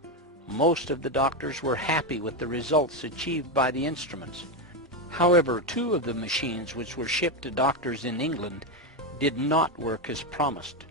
Most of the doctors were happy with the results achieved by the instruments. However, 2 of the machines which were shipped to doctors in England did not work as promised.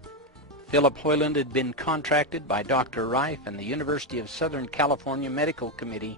Philip Hoyland had been contracted by Dr. Rife and the University of Southern California Medical Committee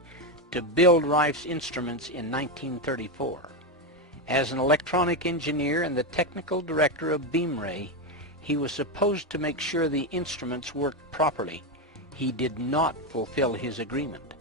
to build Rife's instruments in 1934. As an electronic engineer and the technical director of Beamray, he was supposed to make sure the instruments worked properly. He did not fulfill his agreement.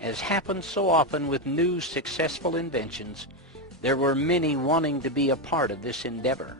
As happens so often with new successful inventions, there were many wanting to be a part of this endeavor.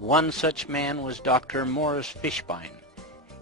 One such man was Dr. Morris Fishbein.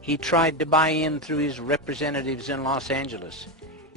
He tried to buy in through his representatives in Los Angeles.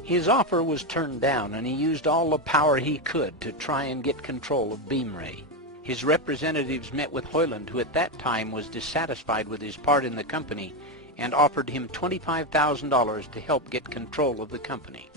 His offer was turned down, and he used all the power he could to try and get control of Beamray. His representatives met with Hoyland, who at that time was dissatisfied with his part in the company, and offered him $25,000 to help get control of the company.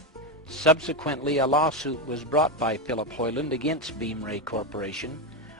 Subsequently, a lawsuit was brought by Philip Hoyland against Beamray Corporation,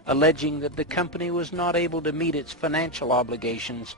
alleging that the company was not able to meet its financial obligations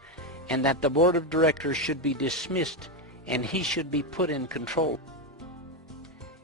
and that the board of directors should be dismissed and he should be put in control.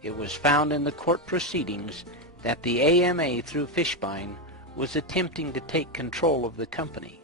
It was found in the court proceedings that the AMA, through Fishbein, was attempting to take control of the company.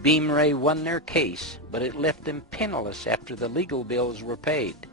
Beamray won their case, but it left them penniless after the legal bills were paid.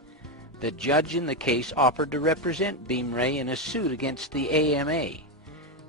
The judge in the case offered to represent Beamray in a suit against the AMA,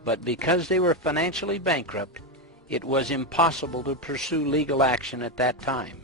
but because they were financially bankrupt, it was impossible to pursue legal action at that time.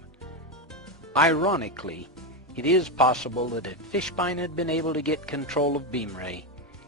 Ironically, it is possible that if Fishbein had been able to get control of Beamray,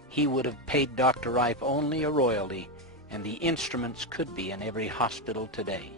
he would have paid Dr. Rife only a royalty, and the instruments could be in every hospital today.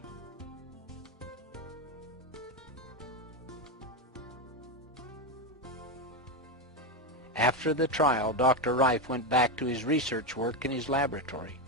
After the trial, Dr. Rife went back to his research work in his laboratory.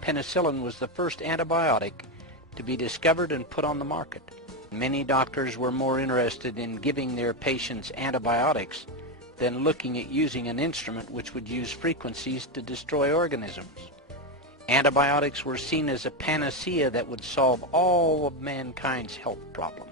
Penicillin was the first antibiotic to be discovered and put on the market. Many doctors were more interested in giving their patients antibiotics than looking at using an instrument which would use frequencies to destroy organisms. Antibiotics were seen as a panacea that would solve all of mankind's health problems,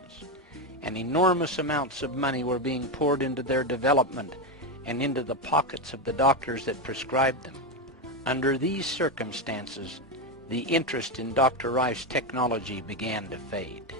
and enormous amounts of money were being poured into their development and into the pockets of the doctors that prescribed them. Under these circumstances, the interest in Dr. Rife's technology began to fade.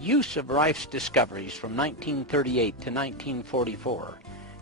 Use of Rife's discoveries from 1938 to 1944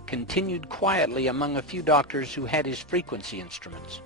continued quietly among a few doctors who had his frequency instruments.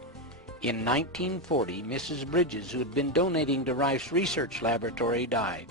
In 1940, Mrs. Bridges, who had been donating to Rife's research laboratory, died.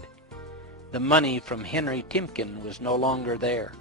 The money from Henry Timken was no longer there.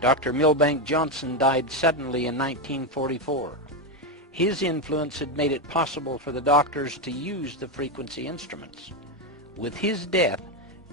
Dr. Milbank Johnson died suddenly in 1944. His influence had made it possible for the doctors to use the frequency instruments. With his death,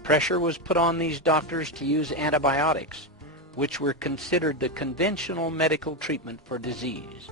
pressure was put on these doctors to use antibiotics, which were considered the conventional medical treatment for disease.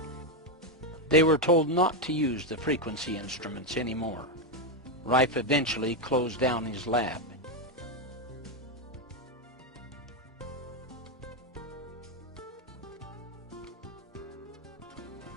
They were told not to use the frequency instruments anymore. Rife eventually closed down his lab.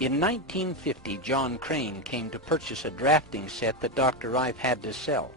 In 1950, John Crane came to purchase a drafting set that Dr. Rife had to sell.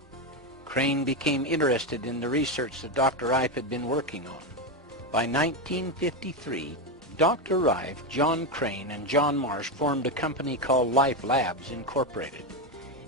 Crane became interested in the research that Dr. Rife had been working on. By 1953, Dr. Rife, John Crane, and John Marsh formed a company called Life Labs Incorporated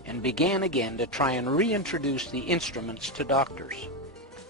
and began again to try and reintroduce the instruments to doctors.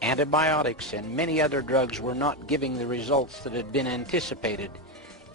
Antibiotics and many other drugs were not giving the results that had been anticipated,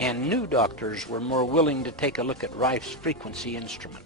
and new doctors were more willing to take a look at Rife's frequency instrument.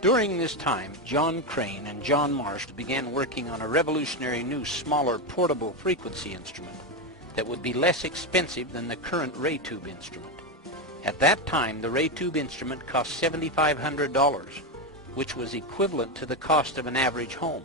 During this time, John Crane and John Marsh began working on a revolutionary new, smaller, portable frequency instrument that would be less expensive than the current ray tube instrument. At that time, the ray tube instrument cost $7,500, which was equivalent to the cost of an average home.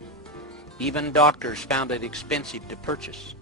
Even doctors found it expensive to purchase.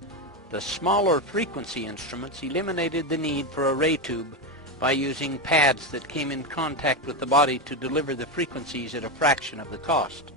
The smaller frequency instruments eliminated the need for a ray tube by using pads that came in contact with the body to deliver the frequencies at a fraction of the cost.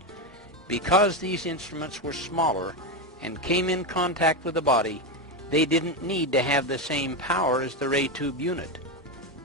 Because these instruments were smaller and came in contact with the body, they didn't need to have the same power as the ray tube unit.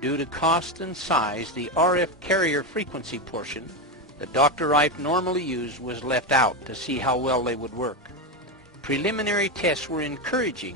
Due to cost and size, the RF carrier frequency portion that Dr. Rife normally used was left out to see how well they would work. Preliminary tests were encouraging,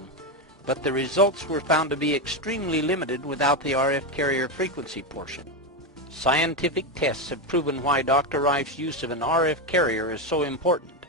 but the results were found to be extremely limited without the RF carrier frequency portion. Scientific tests have proven why Dr. Rife's use of an RF carrier is so important.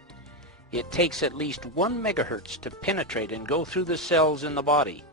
It takes at least 1 megahertz to penetrate and go through the cells in the body.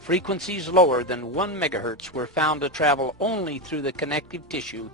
Frequencies lower than 1 megahertz were found to travel only through the connective tissue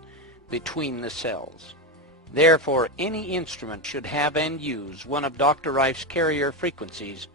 between the cells. Therefore, any instrument should have and use one of Dr. Rife's carrier frequencies,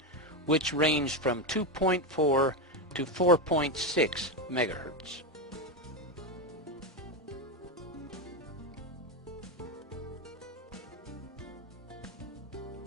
which range from 2.4 to 4.6 megahertz.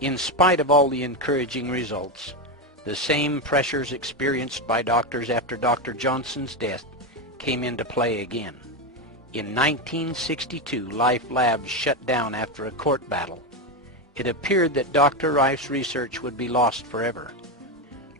In spite of all the encouraging results, the same pressures experienced by doctors after Dr. Johnson's death came into play again. In 1962, Life Labs shut down after a court battle. It appeared that Dr. Rife's research would be lost forever.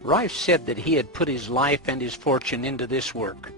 Rife said that he had put his life and his fortune into this work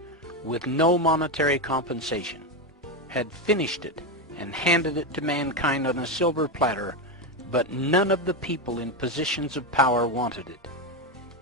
with no monetary compensation, had finished it and handed it to mankind on a silver platter, but none of the people in positions of power wanted it.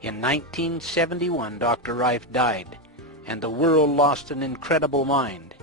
In 1971, Dr. Rife died, and the world lost an incredible mind.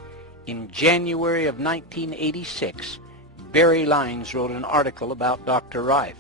In January of 1986, Barry Lines wrote an article about Dr. Rife.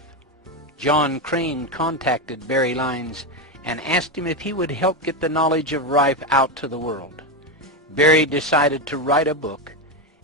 John Crane contacted Barry Lines and asked him if he would help get the knowledge of Rife out to the world. Barry decided to write a book,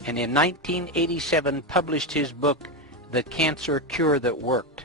and in 1987 published his book, The Cancer Cure That Worked.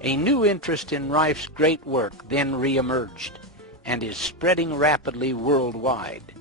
A new interest in Rife's great work then reemerged and is spreading rapidly worldwide.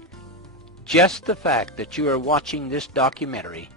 Just the fact that you are watching this documentary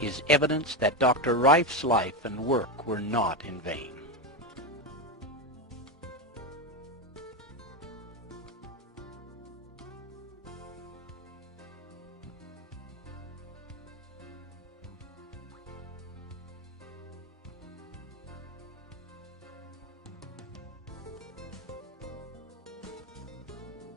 is evidence that Dr. Rife's life and work were not in vain.